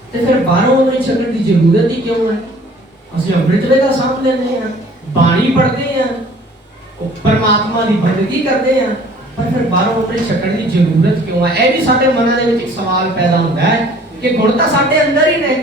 ते फिर बाहरों अमृत छकण की जरूरत ही क्यों है? असि अमृत वेला साम लेने हैं, बाणी पढ़ते हैं, परमात्मा की बंदगी करते हैं, पर फिर बाहरों अमृत छकण की जरूरत क्यों है? यह भी साडे मनां दे विच एक सवाल पैदा होता है कि गुण तां साडे अंदर ही ने,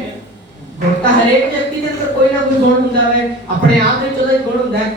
गुण तां हरेक व्यक्ति दे अंदर कोई ना कोई गुण हुंदा है, अपने आप विच ओहदा गुण हुंदा है,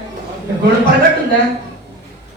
गुण प्रगट हुंदा है,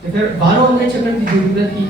ते फिर बाहरों अमृत छकण की जरूरत की?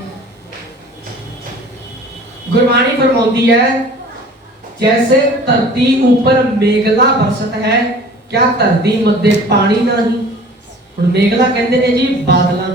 गुरबाणी फरमाती है जैसे धरती ऊपर मेघला बरसत है, क्या धरती मध्य पानी नहीं? हुण मेघला कहंदे ने जी बादलां,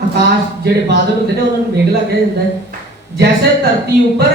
आकाश जेड़े बादल होंदे ने उन्हां नूं मेघला कहा जांदा है। जैसे धरती ऊपर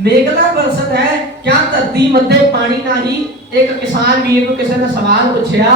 मेघला बरसत है, क्या धरती मध्य पानी नहीं? एक किसान वीर नूं किसी ने सवाल पूछया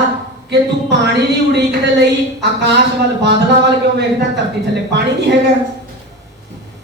कि तू पानी दी उड़ीक दे लई आकाश वाल बादलां वाल क्यों वेखदा, धरती थल्ले पानी नहीं हैगा?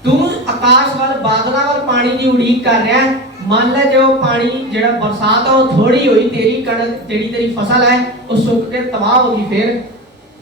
तू आकाश वाल बादलां वाल पानी दी उड़ीक कर रहा है, मान ले जो पानी जेड़ा बरसात है वो थोड़ी हुई, तेरी कणक जेड़ी तेरी फसल है वो सुक के तबाह होगी, फिर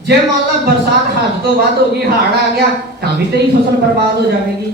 जे मान ला बरसात हद तो वध होगी, हाड़ आ गया तां भी तेरी फसल बर्बाद हो जाएगी।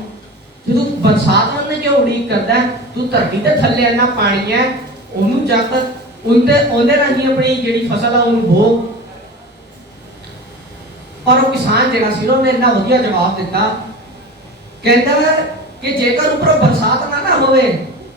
जो तू बरसात वाले क्यों उड़ीक करदा है? तू धरती ते थल्ले इन्ना पानी है, ओनू जब उनते ओदे राही अपनी जेड़ी फसल है ओनू बो। पर वो किसान जेड़ा सी उन्होंने इन्ना वधिया जवाब दिता, कहता है कि जेकर ऊपर बरसात ना होवे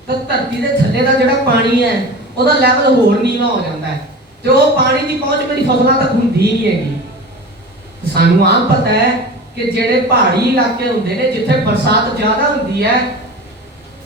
तो धरती के थल्ले का जो पानी है वह लैवल होर नीवा हो जाता है, तो वो पानी की पहुंच मेरी फसलों तक होंदी नहीं हैगी। सानू आम पता है कि जेड़े पहाड़ी इलाके होंदे ने जिथे बरसात ज्यादा होंदी है,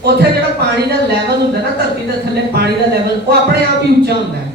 उत्थे जेड़ा पानी का लैवल होंदा ना धरती के थल्ले पानी का लैवल वो अपने आप ही उच्चा होंदा है,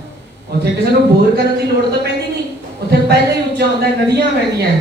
उत्थे किसी को बोर करने की लोड़ तो पैंदी नहीं, उत्थे पहले ही उच्चा होंदा है, नदियां बहदियां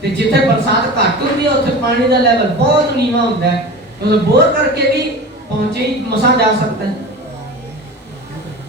ते जिथे बरसात घट होंदी है उत्थे पानी का लैवल बहुत नीवा होंदा है, तो बोर करके भी पहुंचे ही मसा जा सकता है।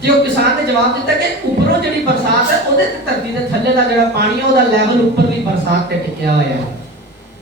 जो किसान ने जवाब दिता कि ऊपरों जिहड़ी बरसात है ओदे ते धरती दे थल्ले दा जिहड़ा पानी है ओदा लैवल ऊपरली बरसात ते टिकिया होया है।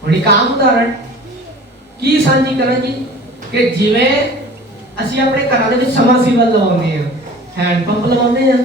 हुण एक आम उदाहरण की सांझी कਰਾਂ जी कि जिवें ਅਸੀਂ ਆਪਣੇ ਘਰਾਂ ਦੇ ਵਿੱਚ ਸਮਰਸੀਬਲ ਲਵਾਉਂਦੇ ਆ, ਹੈਂਡ ਪੰਪ ਲਵਾਉਂਦੇ ਆ,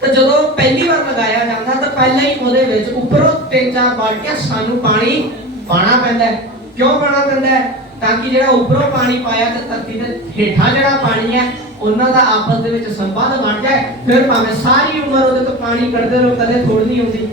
ਤਾਂ ਜਦੋਂ ਪਹਿਲੀ ਵਾਰ ਲਗਾਇਆ ਜਾਂਦਾ ਤਾਂ ਪਹਿਲਾਂ ਹੀ ਉਹਦੇ ਵਿੱਚ ਉੱਪਰੋਂ 3-4 ਬਾਲਟੀਆਂ ਸਾਨੂੰ ਪਾਣੀ ਪਾਣਾ ਪੈਂਦਾ ਹੈ। ਕਿਉਂ ਪਾਣਾ ਪੈਂਦਾ ਹੈ? ਤਾਂ ਕਿ ਜਿਹੜਾ ਉੱਪਰੋਂ ਪਾਣੀ ਪਾਇਆ ਤੇ ਧਰਤੀ ਦੇ ਹੇਠਾਂ ਜਿਹੜਾ ਪਾਣੀ ਹੈ ਉਹਨਾਂ ਦਾ ਆਪਸ ਦੇ ਵਿੱਚ ਸੰਬੰਧ ਬਣ ਜਾਏ, ਫਿਰ ਭਾਵੇਂ ਸਾਰੀ ਉਮਰ ਉਹਦੇ ਤੋਂ ਪਾਣੀ ਕੱਢਦੇ ਰਹੋ ਕਦੇ ਥੋੜ ਨਹੀਂ ਹੁੰਦੀ,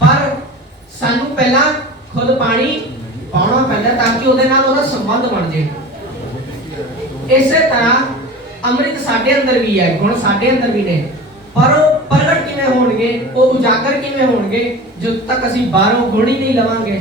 ਪਰ ਸਾਨੂੰ ਪਹਿਲਾਂ ਖੁਦ ਪਾਣੀ ਪਾਉਣਾ ਪੈਂਦਾ ਤਾਂ ਕਿ ਉਹਦੇ ਨਾਲ ਉਹਦਾ ਸੰਬੰਧ ਬਣ ਜਾਏ। ਇਸੇ ਤਰ੍ਹਾਂ ਅੰਮ੍ਰਿਤ ਸਾਡੇ ਅੰਦਰ ਵੀ ਹੈ, ਗੁਣ ਸਾਡੇ ਅੰਦਰ ਵੀ ਨੇ, ਪਰ ਉਹ ਪ੍ਰਗਟ ਕਿਵੇਂ ਹੋਣਗੇ, ਉਹ ਉਜਾਗਰ ਕਿਵੇਂ ਹੋਣਗੇ ਜਦੋਂ ਤੱਕ ਅਸੀਂ ਬਾਹਰੋਂ ਗੁਣ ਹੀ ਨਹੀਂ ਲਵਾਂਗੇ,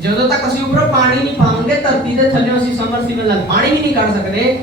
ਜਦੋਂ ਤੱਕ ਅਸੀਂ ਉੱਪਰੋਂ ਪਾਣੀ ਨਹੀਂ ਪਾਵਾਂਗੇ, ਧਰਤੀ ਦੇ ਥੱਲੇ ਅਸੀਂ ਸਮਰਸੀਬਲ ਨਾਲ ਪਾਣੀ ਵੀ ਨਹੀਂ ਕੱਢ ਸਕਦੇ।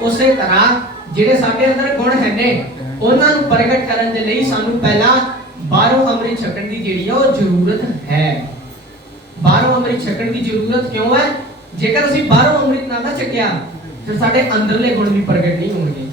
ਉਸੇ ਤਰ੍ਹਾਂ ਜਿਹੜੇ ਸਾਡੇ ਅੰਦਰ ਗੁਣ ਹੈ ਨੇ ਉਹਨਾਂ ਨੂੰ ਪ੍ਰਗਟ ਕਰਨ ਦੇ ਲਈ ਸਾਨੂੰ ਪਹਿਲਾਂ ਬਾਹਰੋਂ ਅੰਮ੍ਰਿਤ ਛਕਣ ਦੀ ਜਿਹੜੀ ਹੈ ਉਹ ਜ਼ਰੂਰਤ ਹੈ। ਬਾਹਰੋਂ ਅੰਮ੍ਰਿਤ ਛਕਣ ਦੀ ਜ਼ਰੂਰਤ ਕਿਉਂ ਹੈ? ਜੇਕਰ ਅਸੀਂ ਬਾਹਰੋਂ ਅੰਮ੍ਰਿਤ ਨਾ ਛਕਿਆ ਫਿਰ ਸਾਡੇ ਅੰਦਰਲੇ ਗੁਣ ਵੀ ਪ੍ਰਗਟ ਨਹੀਂ ਹੋਣਗੇ।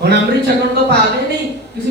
ਹੁਣ ਅੰਮ੍ਰਿਤ ਛਕਣ ਤੋਂ ਭਾਵ ਇਹ ਨਹੀਂ ਕਿਸੇ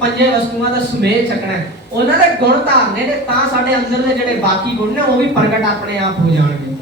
ਪੰਜੇ ਵਸਤੂਆਂ ਦਾ ਸਮੇਤ ਛਕਣਾ, ਉਹਨਾਂ ਦੇ ਗੁਣ ਧਾਰਨੇ ਨੇ ਤਾਂ ਸਾਡੇ ਅੰਦਰਲੇ ਜਿਹੜੇ ਬਾਕੀ ਗੁਣ ਨੇ ਉਹ ਵੀ ਪ੍ਰਗਟ ਆਪਣੇ ਆਪ ਹੋ ਜਾਣਗੇ।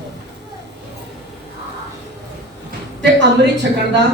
ਤੇ ਅੰਮ੍ਰਿਤ ਛਕਣ ਦਾ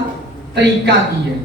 ਤਰੀਕਾ ਕੀ ਹੈ?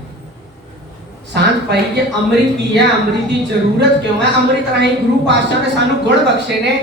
ਸਾਂਝ ਪਾਈ ਕਿ ਅੰਮ੍ਰਿਤ ਕੀ ਹੈ, ਅੰਮ੍ਰਿਤ ਦੀ ਜ਼ਰੂਰਤ ਕਿਉਂ ਹੈ, ਅੰਮ੍ਰਿਤ ਰਾਹੀਂ ਗੁਰੂ ਪਾਤਸ਼ਾਹ ਨੇ ਸਾਨੂੰ ਗੁਣ ਬਖਸ਼ੇ ਨੇ,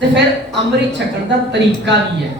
ਤੇ ਫਿਰ ਅੰਮ੍ਰਿਤ ਛਕਣ ਦਾ ਤਰੀਕਾ ਕੀ ਹੈ?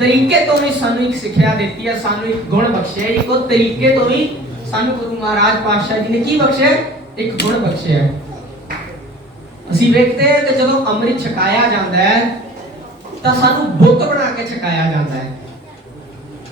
तरीके तो भी सानू एक सिक्ख्या देती है, सानू एक गुण बख्शे, एक तरीके तो भी सानू गुरु महाराज पातशाह जी ने की बख्शे? एक गुण बख्शे है। ਅਸੀਂ ਵੇਖਦੇ ਹਾਂ ਕਿ ਜਦੋਂ ਅੰਮ੍ਰਿਤ ਛਕਾਇਆ ਜਾਂਦਾ ਹੈ ਤਾਂ ਸਾਨੂੰ ਬੁੱਕ ਬਣਾ ਕੇ ਛਕਾਇਆ ਜਾਂਦਾ ਹੈ।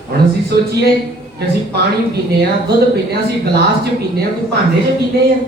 ਹੁਣ ਅਸੀਂ ਸੋਚੀਏ ਕਿ ਅਸੀਂ ਪਾਣੀ ਪੀਨੇ ਆ, ਦੁੱਧ ਪੀਨੇ ਆ, ਅਸੀਂ ਗਲਾਸ 'ਚ ਪੀਨੇ ਆ, ਕੋਈ ਭਾਂਡੇ 'ਚ ਪੀਨੇ ਆ,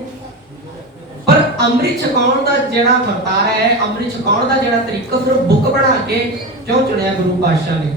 पर अमृत छकाउण दा जेड़ा वरतारा है, अमृत छकाउण दा जेड़ा तरीका फिर बुक बना के क्यों चुनिया गुरु पातशाह ने?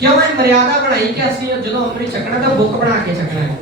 क्यों ये मर्यादा बनाई कि ਅਸੀਂ ਜਦੋਂ अमृत छकना ਤਾਂ बुक बना के छकना है?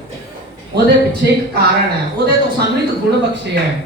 ਉਹਦੇ ਪਿੱਛੇ ਇੱਕ ਕਾਰਨ ਹੈ, ਉਹਦੇ ਤੋਂ ਸਾਨੂੰ ਇੱਕ ਗੁਣ ਬਖਸ਼ਿਆ ਹੈ।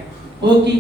ਉਹ ਕੀ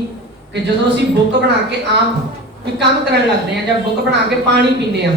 ਕਿ ਜਦੋਂ ਅਸੀਂ ਬੁੱਕ ਬਣਾ ਕੇ ਆਮ ਕੋਈ ਕੰਮ ਕਰਨ ਲੱਗਦੇ ਆ ਜਾਂ ਬੁੱਕ ਬਣਾ ਕੇ ਪਾਣੀ ਪੀਂਦੇ ਆ,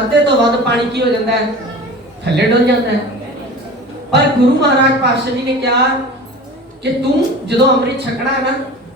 ਅੱਧੇ ਤੋਂ ਵੱਧ ਪਾਣੀ ਕੀ ਹੋ ਜਾਂਦਾ ਹੈ? ਥੱਲੇ ਡੁੱਲ ਜਾਂਦਾ ਹੈ। ਪਰ ਗੁਰੂ ਮਹਾਰਾਜ ਪਾਤਸ਼ਾਹ ਜੀ ਨੇ ਕਿਹਾ कि तू जो अमृत छकना है ना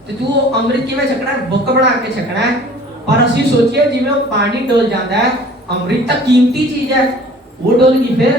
तो तू अमृत किवें छकना है? बुक बना के छकना है। पर असीं सोचिए जिवें वो पानी डोल जाता है, अमृत तां कीमती चीज है, वो डोल गई फिर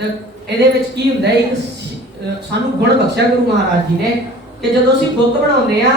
तो इहदे विच की हुंदा है? एक ਸਾਨੂੰ ਗੁਣ ਬਖਸ਼ਿਆ ਗੁਰੂ ਮਹਾਰਾਜ ਜੀ ਨੇ ਕਿ ਜਦੋਂ ਅਸੀਂ ਬੁੱਕ ਬਣਾਉਂਦੇ ਆ,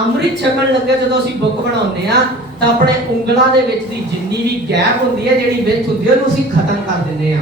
ਅੰਮ੍ਰਿਤ ਛਕਣ ਲੱਗੇ ਜਦੋਂ ਅਸੀਂ ਬੁੱਕ ਬਣਾਉਂਦੇ ਆ ਤਾਂ ਆਪਣੇ ਉਂਗਲਾਂ ਦੇ ਵਿੱਚ ਦੀ ਜਿੰਨੀ ਵੀ ਗੈਪ ਹੁੰਦੀ ਹੈ, ਜਿਹੜੀ ਵਿੱਚ ਹੁੰਦੀ ਹੈ, ਉਹਨੂੰ ਅਸੀਂ ਖਤਮ ਕਰ ਦਿੰਦੇ ਆ,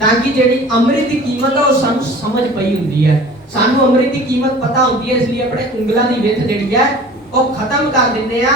ਤਾਂ ਕਿ ਜਿਹੜੀ ਅੰਮ੍ਰਿਤ ਦੀ ਕੀਮਤ ਆ ਉਹ ਸਾਨੂੰ ਸਮਝ ਪਈ ਹੁੰਦੀ ਹੈ। ਸਾਨੂੰ ਅੰਮ੍ਰਿਤ ਦੀ ਕੀਮਤ ਪਤਾ ਹੁੰਦੀ ਹੈ, ਇਸ ਲਈ ਆਪਣੇ ਉਂਗਲਾਂ ਦੀ ਵਿੱਥ ਜਿਹੜੀ ਹੈ ਉਹ ਖਤਮ ਕਰ ਦਿੰਦੇ ਆ,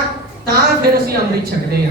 ਤਾਂ ਫਿਰ ਅਸੀਂ ਅੰਮ੍ਰਿਤ ਛਕਦੇ ਆ।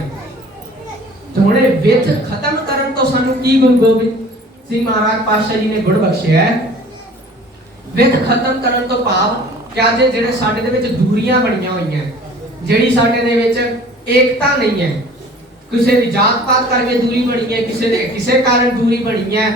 ਤੇ ਹੁਣ ਇਹ ਵਿੱਥ ਖਤਮ ਕਰਨ ਤੋਂ ਸਾਨੂੰ ਕੀ ਗੁਰੂ ਗੋਬਿੰਦ ਸਿੰਘ ਮਹਾਰਾਜ ਪਾਤਸ਼ਾਹ ਜੀ ਨੇ ਗੁਣ ਬਖਸ਼ਿਆ ਹੈ। ਵਿੱਥ ਖਤਮ ਕਰਨ ਤੋਂ ਭਾਵ ਕਿ ਅੱਜ ਜਿਹੜੇ ਸਾਡੇ ਦੇ ਵਿੱਚ ਦੂਰੀਆਂ ਬਣੀਆਂ ਹੋਈਆਂ, ਜਿਹੜੀ ਸਾਡੇ ਦੇ ਵਿੱਚ ਏਕਤਾ ਨਹੀਂ ਹੈ, ਕਿਸੇ ਦੀ ਜਾਤ ਪਾਤ ਕਰਕੇ ਦੂਰੀ ਬਣੀ ਹੈ, ਕਿਸੇ ਦੇ ਕਿਸੇ ਕਾਰਨ ਦੂਰੀ ਬਣੀ ਹੈ,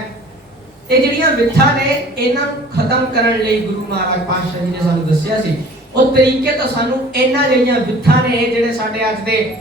ਇਹ ਜਿਹੜੀਆਂ ਵਿਥਾਂ ਨੇ ਇਹਨਾਂ ਨੂੰ ਖਤਮ ਕਰਨ ਲਈ ਗੁਰੂ ਮਹਾਰਾਜ ਪਾਤਸ਼ਾਹ ਜੀ ਨੇ ਸਾਨੂੰ ਦੱਸਿਆ ਸੀ। ਉਹ ਤਰੀਕੇ ਤੋਂ ਸਾਨੂੰ ਇਹਨਾਂ ਜਿਹੜੀਆਂ ਵਿਥਾਂ ਨੇ, ਜਿਹੜੇ ਸਾਡੇ ਅੱਜ ਦੇ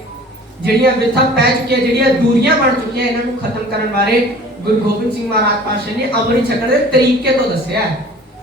ਜਿਹੜੀਆਂ ਵਿਥਾਂ ਪੈ ਚੁੱਕੀਆਂ, ਜਿਹੜੀਆਂ ਦੂਰੀਆਂ ਬਣ ਚੁੱਕੀਆਂ, ਇਹਨਾਂ ਨੂੰ ਖਤਮ ਕਰਨ ਬਾਰੇ ਗੁਰੂ ਗੋਬਿੰਦ ਸਿੰਘ ਮਹਾਰਾਜ ਪਾਤਸ਼ਾਹ ਨੇ ਅੰਮ੍ਰਿਤ ਛਕਣ ਦੇ ਤਰੀਕੇ ਤੋਂ ਦੱਸਿਆ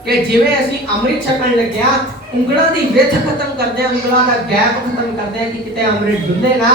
ਕਿ ਜਿਵੇਂ ਅਸੀਂ ਅੰਮ੍ਰਿਤ ਛਕਣ ਲੱਗਿਆ, ਉਂਗਲਾਂ ਦੀ ਵਿੱਥ ਖਤਮ ਕਰਦੇ ਆ, ਉਂਗਲਾਂ ਦਾ ਗੈਪ ਖਤਮ ਕਰਦੇ ਆ ਕਿ ਕਿਤੇ ਅੰਮ੍ਰਿਤ ਡੁੱਲੇ ਨਾ,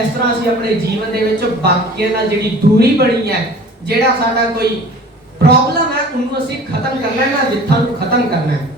ਇਸ ਤਰ੍ਹਾਂ ਅਸੀਂ ਆਪਣੇ ਜੀਵਨ ਦੇ ਵਿੱਚ ਬਾਕੀਆਂ ਨਾਲ ਜਿਹੜੀ ਦੂਰੀ ਬਣੀ ਹੈ, ਜਿਹੜਾ ਸਾਡਾ ਕੋਈ ਪ੍ਰੋਬਲਮ ਹੈ, ਉਹਨੂੰ ਅਸੀਂ ਖਤਮ ਕਰਨਾ ਹੈ, ਵਿੱਥਾਂ ਨੂੰ ਖਤਮ ਕਰਨਾ ਹੈ।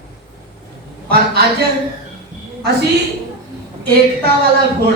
ਪਰ ਅੱਜ ਅਸੀਂ ਏਕਤਾ ਵਾਲਾ ਗੁਣ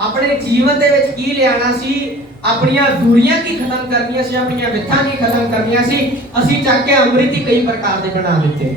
ਆਪਣੇ ਜੀਵਨ ਦੇ ਵਿੱਚ ਕੀ ਲਿਆਣਾ ਸੀ, ਆਪਣੀਆਂ ਦੂਰੀਆਂ ਕੀ ਖਤਮ ਕਰਨੀਆਂ ਸੀ, ਆਪਣੀਆਂ ਵਿੱਥਾਂ ਕੀ ਖਤਮ ਕਰਨੀਆਂ ਸੀ, ਅਸੀਂ ਚੱਕ ਕੇ ਅੰਮ੍ਰਿਤ ਹੀ ਕਈ ਪ੍ਰਕਾਰ ਦੇ ਬਣਾ ਦਿੱਤੇ।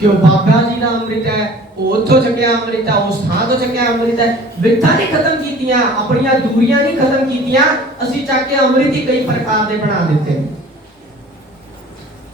ਕਿ ਉਹ ਬਾਬਾ ਜੀ ਦਾ ਅੰਮ੍ਰਿਤ ਹੈ, ਉਹ ਉੱਥੋਂ ਚੱਕਿਆ ਅੰਮ੍ਰਿਤ ਹੈ, ਉਸ ਥਾਂ ਤੋਂ ਚੱਕਿਆ ਅੰਮ੍ਰਿਤ ਹੈ। ਵਿੱਥਾਂ ਨਹੀਂ ਖਤਮ ਕੀਤੀਆਂ, ਆਪਣੀਆਂ ਦੂਰੀਆਂ ਨਹੀਂ ਖਤਮ ਕੀਤੀਆਂ, ਅਸੀਂ ਚੱਕ ਕੇ ਅੰਮ੍ਰਿਤ ਹੀ ਕਈ ਪ੍ਰਕਾਰ ਦੇ ਬਣਾ ਦਿੱਤੇ।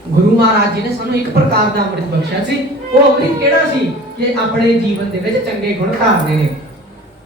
ਗੁਰੂ ਮਹਾਰਾਜ ਜੀ ਨੇ ਸਾਨੂੰ ਇੱਕ ਪ੍ਰਕਾਰ ਦਾ ਅੰਮ੍ਰਿਤ ਬਖਸ਼ਿਆ ਸੀ। ਉਹ ਅੰਮ੍ਰਿਤ ਕਿਹੜਾ ਸੀ ਕਿ ਆਪਣੇ ਜੀਵਨ ਦੇ ਵਿੱਚ ਚੰਗੇ ਗੁਣ ਧਾਰਨੇ ਨੇ।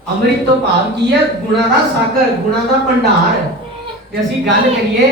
ਅੰਮ੍ਰਿਤ ਤੋਂ ਭਾਵ ਕੀ ਹੈ? ਗੁਣਾਂ ਦਾ ਸਾਗਰ, ਗੁਣਾਂ ਦਾ ਭੰਡਾਰ। ਜੇ ਅਸੀਂ ਗੱਲ ਕਰੀਏ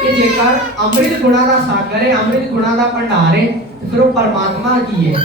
ਕਿ ਜੇਕਰ ਅੰਮ੍ਰਿਤ ਗੁਣਾਂ ਦਾ ਸਾਗਰ ਹੈ, ਅੰਮ੍ਰਿਤ ਗੁਣਾਂ ਦਾ ਭੰਡਾਰ ਹੈ, ਤੇ ਫਿਰ ਉਹ ਪਰਮਾਤਮਾ ਕੀ ਹੈ?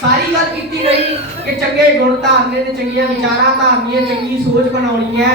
ਸਾਰੀ ਗੱਲ ਕੀਤੀ ਗਈ ਕਿ ਚੰਗੇ ਗੁਣ ਧਾਰਨੇ ਨੇ, ਚੰਗੀਆਂ ਵਿਚਾਰਾਂ ਧਾਰਨੀਆਂ, ਚੰਗੀ ਸੋਚ ਬਣਾਉਣੀ ਹੈ,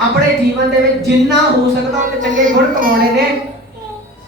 ਆਪਣੇ ਜੀਵਨ ਦੇ ਵਿੱਚ ਜਿੰਨਾ ਹੋ ਸਕਦਾ ਉਹਨੇ ਚੰਗੇ ਗੁਣ ਕਮਾਉਣੇ ਨੇ।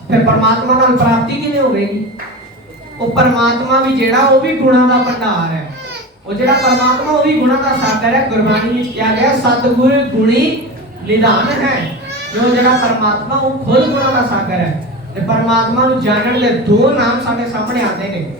ਫਿਰ ਪਰਮਾਤਮਾ ਨਾਲ ਪ੍ਰਾਪਤੀ ਕਿਵੇਂ ਹੋਵੇਗੀ? ਉਹ ਪਰਮਾਤਮਾ ਵੀ ਜਿਹੜਾ ਉਹ ਵੀ ਗੁਣਾਂ ਦਾ ਭੰਡਾਰ ਹੈ। ਉਹ ਜਿਹੜਾ ਪਰਮਾਤਮਾ ਉਹ ਵੀ ਗੁਣਾਂ ਦਾ ਸਾਗਰ ਹੈ। ਗੁਰਬਾਣੀ ਵਿੱਚ ਕਿਹਾ ਗਿਆ ਸਤਿਗੁਰ ਗੁਣੀ ਨਿਧਾਨ ਹੈ। ਜੋ ਜਿਹੜਾ ਪਰਮਾਤਮਾ ਉਹ ਖੁਦ ਗੁਣਾਂ ਦਾ ਸਾਗਰ ਹੈ। ਤੇ ਪਰਮਾਤਮਾ ਨੂੰ ਜਾਣਨ ਦੇ ਦੋ ਨਾਮ ਸਾਡੇ ਸਾਹਮਣੇ ਆਉਂਦੇ ਨੇ।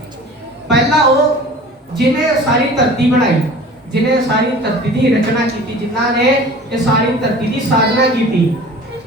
ਪਹਿਲਾ ਉਹ ਜਿਹਨੇ ਸਾਰੀ ਧਰਤੀ ਬਣਾਈ, ਜਿਹਨੇ ਸਾਰੀ ਧਰਤੀ ਦੀ ਰਚਨਾ ਕੀਤੀ, ਜਿਨ੍ਹਾਂ ਨੇ ਇਹ ਸਾਰੀ ਧਰਤੀ ਦੀ ਸਾਜਨਾ ਕੀਤੀ।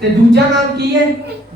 ਤੇ ਦੂਜਾ ਨਾਮ ਕੀ ਹੈ?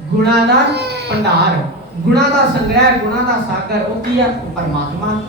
ਗੁਣਾਂ ਦਾ ਭੰਡਾਰ, ਗੁਣਾਂ ਦਾ ਸੰਗ੍ਰਹਿ, ਗੁਣਾਂ ਦਾ ਸਾਗਰ। ਉਹ ਕੀ ਹੈ? ਪਰਮਾਤਮਾ।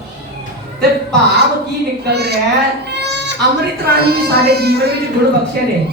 ਤੇ ਭਾਵ ਕੀ ਨਿਕਲ ਰਿਹਾ ਹੈ? ਅੰਮ੍ਰਿਤ ਰਾਹੀਂ ਵੀ ਸਾਡੇ ਜੀਵਨ ਵਿੱਚ ਗੁਣ ਬਖਸ਼ੇ ਨੇ।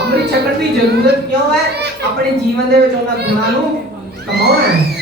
ਅੰਮ੍ਰਿਤ ਛਕਣ ਦੀ ਜ਼ਰੂਰਤ ਕਿਉਂ ਹੈ? ਆਪਣੇ ਜੀਵਨ ਦੇ ਵਿੱਚ ਉਹਨਾਂ ਗੁਣਾਂ ਨੂੰ ਕਮਾਉਣਾ ਹੈ।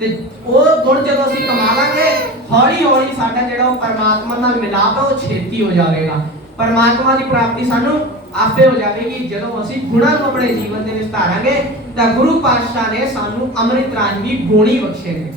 ਤੇ ਉਹ ਗੁਣ ਜਦੋਂ ਅਸੀਂ ਕਮਾਵਾਂਗੇ, ਹੌਲੀ ਹੌਲੀ ਸਾਡਾ ਜਿਹੜਾ ਉਹ ਪਰਮਾਤਮਾ ਨਾਲ ਮਿਲਾਪ ਹੈ ਉਹ ਛੇਤੀ ਹੋ ਜਾਵੇਗਾ। ਪਰਮਾਤਮਾ ਦੀ ਪ੍ਰਾਪਤੀ ਸਾਨੂੰ ਆਪੇ ਹੋ ਜਾਵੇਗੀ ਜਦੋਂ ਅਸੀਂ ਗੁਣਾਂ ਨੂੰ ਆਪਣੇ ਜੀਵਨ ਦੇ ਵਿੱਚ ਧਾਰਾਂਗੇ। ਤਾਂ ਗੁਰੂ ਪਾਤਸ਼ਾਹ ਨੇ ਸਾਨੂੰ ਅੰਮ੍ਰਿਤ ਰਾਹੀਂ ਵੀ ਗੁਣੀ ਬਖਸ਼ੇ ਨੇ।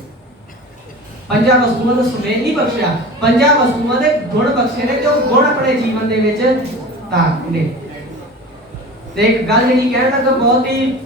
ਪੰਜਾਂ ਵਸਤੂਆਂ ਦਾ ਸਮੇਤ ਨਹੀਂ ਬਖਸ਼ਿਆ, ਪੰਜਾਂ ਵਸਤੂਆਂ ਦੇ ਗੁਣ ਬਖਸ਼ੇ ਨੇ, ਜੋ ਗੁਣ ਆਪਣੇ ਜੀਵਨ ਦੇ ਵਿੱਚ ਧਾਰਨੇ ਨੇ। ਤੇ ਇੱਕ ਗੱਲ ਜਿਹੜੀ ਕਹਿਣ ਲੱਗਾ ਬਹੁਤ ਹੀ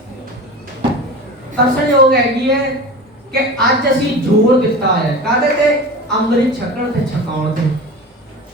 ਤਰਸਯੋਗ ਹੈਗੀ ਹੈ ਕਿ ਅੱਜ ਅਸੀਂ ਜ਼ੋਰ ਦਿੱਤਾ ਹੈ ਕਾਹਦੇ ਤੇ? ਅੰਮ੍ਰਿਤ ਛਕਣ ਤੇ ਛਕਾਉਣ ਤੇ।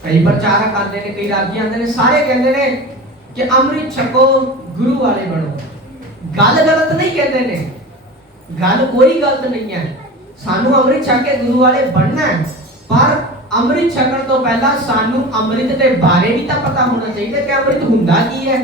ਕਈ ਪ੍ਰਚਾਰਕ ਆਉਂਦੇ ਨੇ, ਕਈ ਰਾਗੀ ਆਉਂਦੇ ਨੇ, ਸਾਰੇ ਕਹਿੰਦੇ ਨੇ ਕਿ ਅੰਮ੍ਰਿਤ ਛਕੋ, ਗੁਰੂ ਵਾਲੇ ਬਣੋ। ਗੱਲ ਗਲਤ ਨਹੀਂ ਕਹਿੰਦੇ ਨੇ, ਗੱਲ ਕੋਈ ਗਲਤ ਨਹੀਂ ਹੈ। ਸਾਨੂੰ ਅੰਮ੍ਰਿਤ ਛਕ ਕੇ ਗੁਰੂ ਵਾਲੇ ਬਣਨਾ ਹੈ, ਪਰ ਅੰਮ੍ਰਿਤ ਛਕਣ ਤੋਂ ਪਹਿਲਾਂ ਸਾਨੂੰ ਅੰਮ੍ਰਿਤ ਦੇ ਬਾਰੇ ਵੀ ਤਾਂ ਪਤਾ ਹੋਣਾ ਚਾਹੀਦਾ ਕਿ ਅੰਮ੍ਰਿਤ ਹੁੰਦਾ ਕੀ ਹੈ।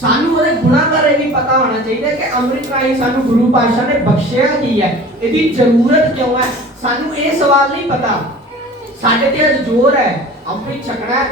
ਸਾਨੂੰ ਉਹਦੇ ਗੁਣਾਂ ਬਾਰੇ ਵੀ ਪਤਾ ਹੋਣਾ ਚਾਹੀਦਾ ਕਿ ਅੰਮ੍ਰਿਤ ਰਾਹੀਂ ਸਾਨੂੰ ਗੁਰੂ ਪਾਤਸ਼ਾਹ ਨੇ ਬਖਸ਼ਿਆ ਕੀ ਹੈ, ਇਹਦੀ ਜ਼ਰੂਰਤ ਕਿਉਂ ਹੈ। ਸਾਨੂੰ ਇਹ ਸਵਾਲ ਨਹੀਂ ਪਤਾ। ਸਾਡੇ ਤੇ ਅੱਜ ਜ਼ੋਰ ਹੈ ਅੰਮ੍ਰਿਤ ਛਕਣਾ।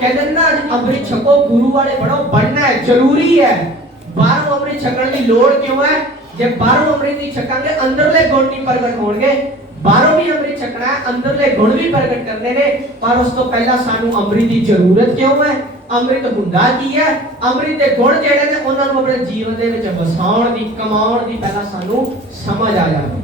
ਕਹਿੰਦੇ ਨਾ ਅੰਮ੍ਰਿਤ ਛਕੋ, ਗੁਰੂ ਵਾਲੇ ਬਣੋ, ਬਣਨਾ ਹੈ, ਜ਼ਰੂਰੀ ਹੈ। ਬਾਹਰੋਂ ਅੰਮ੍ਰਿਤ ਛਕਣ ਦੀ ਲੋੜ ਕਿਉਂ ਹੈ? ਜੇ ਬਾਹਰੋਂ ਅੰਮ੍ਰਿਤ ਨਹੀਂ ਛਕਾਂਗੇ, ਅੰਦਰਲੇ ਗੁਣ ਨਹੀਂ ਪ੍ਰਗਟ ਹੋਣਗੇ। ਬਾਹਰੋਂ ਵੀ ਅੰਮ੍ਰਿਤ ਛਕਣਾ ਹੈ, ਅੰਦਰਲੇ ਗੁਣ ਵੀ ਪ੍ਰਗਟ ਕਰਨੇ ਨੇ, ਪਰ ਉਸ ਤੋਂ ਪਹਿਲਾਂ ਸਾਨੂੰ ਅੰਮ੍ਰਿਤ ਦੀ ਜ਼ਰੂਰਤ ਕਿਉਂ ਹੈ? ਅੰਮ੍ਰਿਤ ਹੁੰਦਾ ਕੀ ਹੈ? ਅੰਮ੍ਰਿਤ ਦੇ ਗੁਣ ਜਿਹੜੇ ਨੇ ਉਹਨਾਂ ਨੂੰ ਆਪਣੇ ਜੀਵਨ ਦੇ ਵਿੱਚ ਵਸਾਉਣ ਦੀ, ਕਮਾਉਣ ਦੀ ਪਹਿਲਾਂ ਸਾਨੂੰ ਸਮਝ ਆ ਜਾਵੇ,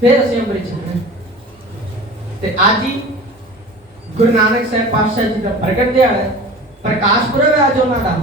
ਫਿਰ ਅਸੀਂ ਅੰਮ੍ਰਿਤ ਛਕਣਾ। ਤੇ ਅੱਜ ਹੀ ਗੁਰੂ ਨਾਨਕ ਸਾਹਿਬ ਪਾਤਸ਼ਾਹ ਜੀ ਦਾ ਪ੍ਰਗਟ ਦਿਹਾੜਾ ਹੈ, ਪ੍ਰਕਾਸ਼ ਪੁਰਬ ਹੈ ਅੱਜ ਉਹਨਾਂ ਦਾ,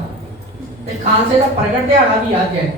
ਤੇ ਖਾਲਸੇ ਦਾ ਪ੍ਰਗਟ ਦਿਹਾੜਾ ਵੀ ਅੱਜ ਹੈ।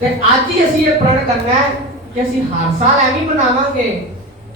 ਤੇ ਅੱਜ ਹੀ ਅਸੀਂ ਇਹ ਪ੍ਰਣ ਕਰਨਾ ਹੈ ਕਿ ਅਸੀਂ ਹਰ ਸਾਲ ਐਵੇਂ ਮਨਾਵਾਂਗੇ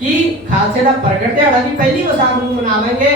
ਕਿ ਖਾਲਸੇ ਦਾ ਪ੍ਰਗਟ ਦਿਹਾੜਾ ਵੀ ਪਹਿਲੀ ਵਿਸਾਖ ਨੂੰ ਮਨਾਵਾਂਗੇ,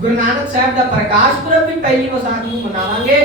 ਗੁਰੂ ਨਾਨਕ ਸਾਹਿਬ ਦਾ ਪ੍ਰਕਾਸ਼ ਪੁਰਬ ਵੀ ਪਹਿਲੀ ਵਿਸਾਖ ਨੂੰ ਮਨਾਵਾਂਗੇ,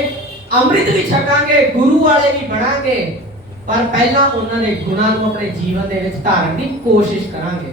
ਅੰਮ੍ਰਿਤ ਵੀ ਛਕਾਂਗੇ, ਗੁਰੂ ਵਾਲੇ ਵੀ ਬਣਾਂਗੇ। ਪਰ ਪਹਿਲਾਂ ਉਹਨਾਂ ਦੇ ਗੁਣਾਂ ਨੂੰ ਆਪਣੇ ਜੀਵਨ ਦੇ ਵਿੱਚ ਧਾਰਨ ਦੀ ਕੋਸ਼ਿਸ਼ ਕਰਾਂਗੇ।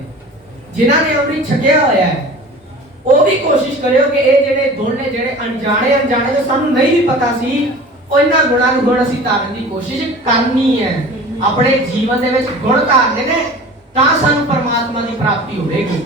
ਜਿਨ੍ਹਾਂ ਨੇ ਅੰਮ੍ਰਿਤ ਛਕਿਆ ਹੋਇਆ ਹੈ ਉਹ ਵੀ ਕੋਸ਼ਿਸ਼ ਕਰਿਓ ਕਿ ਇਹ ਜਿਹੜੇ ਗੁਣ ਨੇ, ਜਿਹੜੇ ਅਣਜਾਣੇ ਜੋ ਸਾਨੂੰ ਨਹੀਂ ਵੀ ਪਤਾ ਸੀ, ਉਹ ਇਹਨਾਂ ਗੁਣਾਂ ਨੂੰ ਹੁਣ ਅਸੀਂ ਧਾਰਨ ਦੀ ਕੋਸ਼ਿਸ਼ ਕਰਨੀ ਹੈ। ਆਪਣੇ ਜੀਵਨ ਦੇ ਵਿੱਚ ਗੁਣ ਧਾਰਨੇ ਨੇ ਤਾਂ ਸਾਨੂੰ ਪਰਮਾਤਮਾ ਦੀ ਪ੍ਰਾਪਤੀ ਹੋਵੇਗੀ।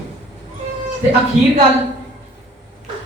ਤੇ ਅਖੀਰ ਗੱਲ,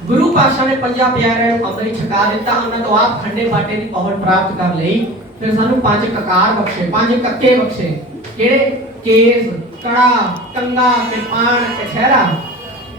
ਗੁਰੂ ਪਾਤਸ਼ਾਹ ਨੇ ਪੰਜਾਂ ਪਿਆਰਿਆਂ ਨੂੰ ਅੰਮ੍ਰਿਤ ਛਕਾ ਦਿੱਤਾ, ਉਹਨਾਂ ਤੋਂ ਆਪ ਖੰਡੇ ਬਾਟੇ ਦੀ ਪਹੁੰਚ ਪ੍ਰਾਪਤ ਕਰ ਲਈ। ਫਿਰ ਸਾਨੂੰ ਪੰਜ ਕਕਾਰ ਬਖਸ਼ੇ, ਪੰਜ ਕੱਕੇ ਬਖਸ਼ੇ, ਜਿਹੜੇ ਕੇਸ, ਕੜਾ, ਕੰਗਾ, ਕਿਰਪਾਨ, ਕਛਹਿਰਾ।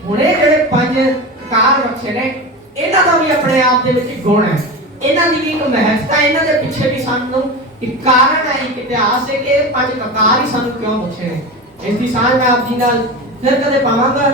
ਹੁਣ ਇਹ ਜਿਹੜੇ ਪੰਜ ਕਕਾਰ ਬਖਸ਼ੇ ਨੇ, ਇਹਨਾਂ ਦਾ ਵੀ ਆਪਣੇ ਆਪ ਦੇ ਵਿੱਚ ਗੁਣ ਹੈ, ਇਹਨਾਂ ਦੀ ਵੀ ਇੱਕ ਮਹੱਤਤਾ, ਇਹਨਾਂ ਦੇ ਪਿੱਛੇ ਵੀ ਸਾਨੂੰ ਇੱਕ ਕਾਰਨ ਹੈ, ਇੱਕ ਇਤਿਹਾਸ ਹੈ ਕਿ ਇਹ ਪੰਜ ਕਕਾਰ ਹੀ ਸਾਨੂੰ ਕਿਉਂ ਬਖਸ਼ੇ ਨੇ। ਇਸ ਦੀ ਸਾਂਝ ਮੈਂ ਆਪ ਜੀ ਨਾਲ ਫਿਰ ਕਦੇ ਪਾਵਾਂਗਾ।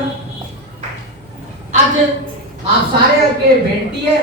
ਅੱਜ ਆਪ ਸਾਰੇ ਅੱਗੇ ਬੇਨਤੀ ਹੈ,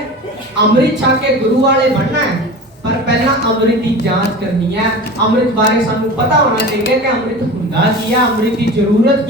ਅੰਮ੍ਰਿਤ ਛਕ ਕੇ ਗੁਰੂ ਵਾਲੇ ਬਣਨਾ ਹੈ, ਪਰ ਪਹਿਲਾਂ ਅੰਮ੍ਰਿਤ ਦੀ ਜਾਂਚ ਕਰਨੀ ਹੈ। ਅੰਮ੍ਰਿਤ ਬਾਰੇ ਸਾਨੂੰ ਪਤਾ ਹੋਣਾ ਚਾਹੀਦਾ ਕਿ ਅੰਮ੍ਰਿਤ ਹੁੰਦਾ ਕੀ ਹੈ, ਅੰਮ੍ਰਿਤ ਦੀ ਜ਼ਰੂਰਤ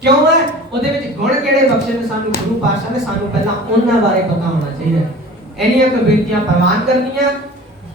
ਕਿਉਂ ਹੈ, ਉਹਦੇ ਵਿੱਚ ਗੁਣ ਕਿਹੜੇ ਬਖਸ਼ੇ ਨੇ ਸਾਨੂੰ ਗੁਰੂ ਪਾਤਸ਼ਾਹ ਨੇ, ਸਾਨੂੰ ਪਹਿਲਾਂ ਉਹਨਾਂ ਬਾਰੇ ਪਤਾ ਹੋਣਾ ਚਾਹੀਦਾ। ਇੰਨੀਆਂ ਕਬੀਰਤੀਆਂ ਪ੍ਰਵਾਨ ਕਰਨੀਆਂ।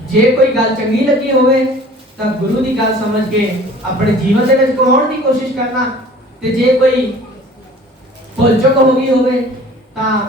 ਜੇ ਕੋਈ ਗੱਲ ਚੰਗੀ ਲੱਗੀ ਹੋਵੇ ਤਾਂ ਗੁਰੂ ਦੀ ਗੱਲ ਸਮਝ ਕੇ ਆਪਣੇ ਜੀਵਨ ਦੇ ਵਿੱਚ ਕਰਾਉਣ ਦੀ ਕੋਸ਼ਿਸ਼ ਕਰਨਾ, ਤੇ ਜੇ ਕੋਈ ਭੁੱਲ ਚੁੱਕ ਹੋ ਗਈ ਹੋਵੇ ਤਾਂ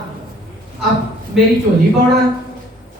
ਆਪ ਮੇਰੀ ਝੋਲੀ ਪਾਉਣਾ।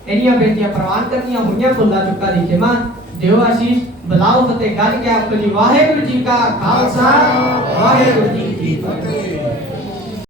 ਇੰਨੀਆਂ ਬੇਨਤੀਆਂ ਪ੍ਰਵਾਨ ਕਰਨੀਆਂ ਹੋਈਆਂ। ਭੁੱਲਾ ਚੁੱਕਾ ਦੀ ਖਿਮਾ ਦਿਓ ਆਸ਼ੀਸ਼। ਬਲਾਓ ਫਤਿਹ ਗੱਲ ਕਿ ਆਪ ਜੀ। ਵਾਹਿਗੁਰੂ ਜੀ ਕਾ ਖਾਲਸਾ, ਵਾਹਿਗੁਰੂ ਜੀ ਕੀ ਫਤਿਹ।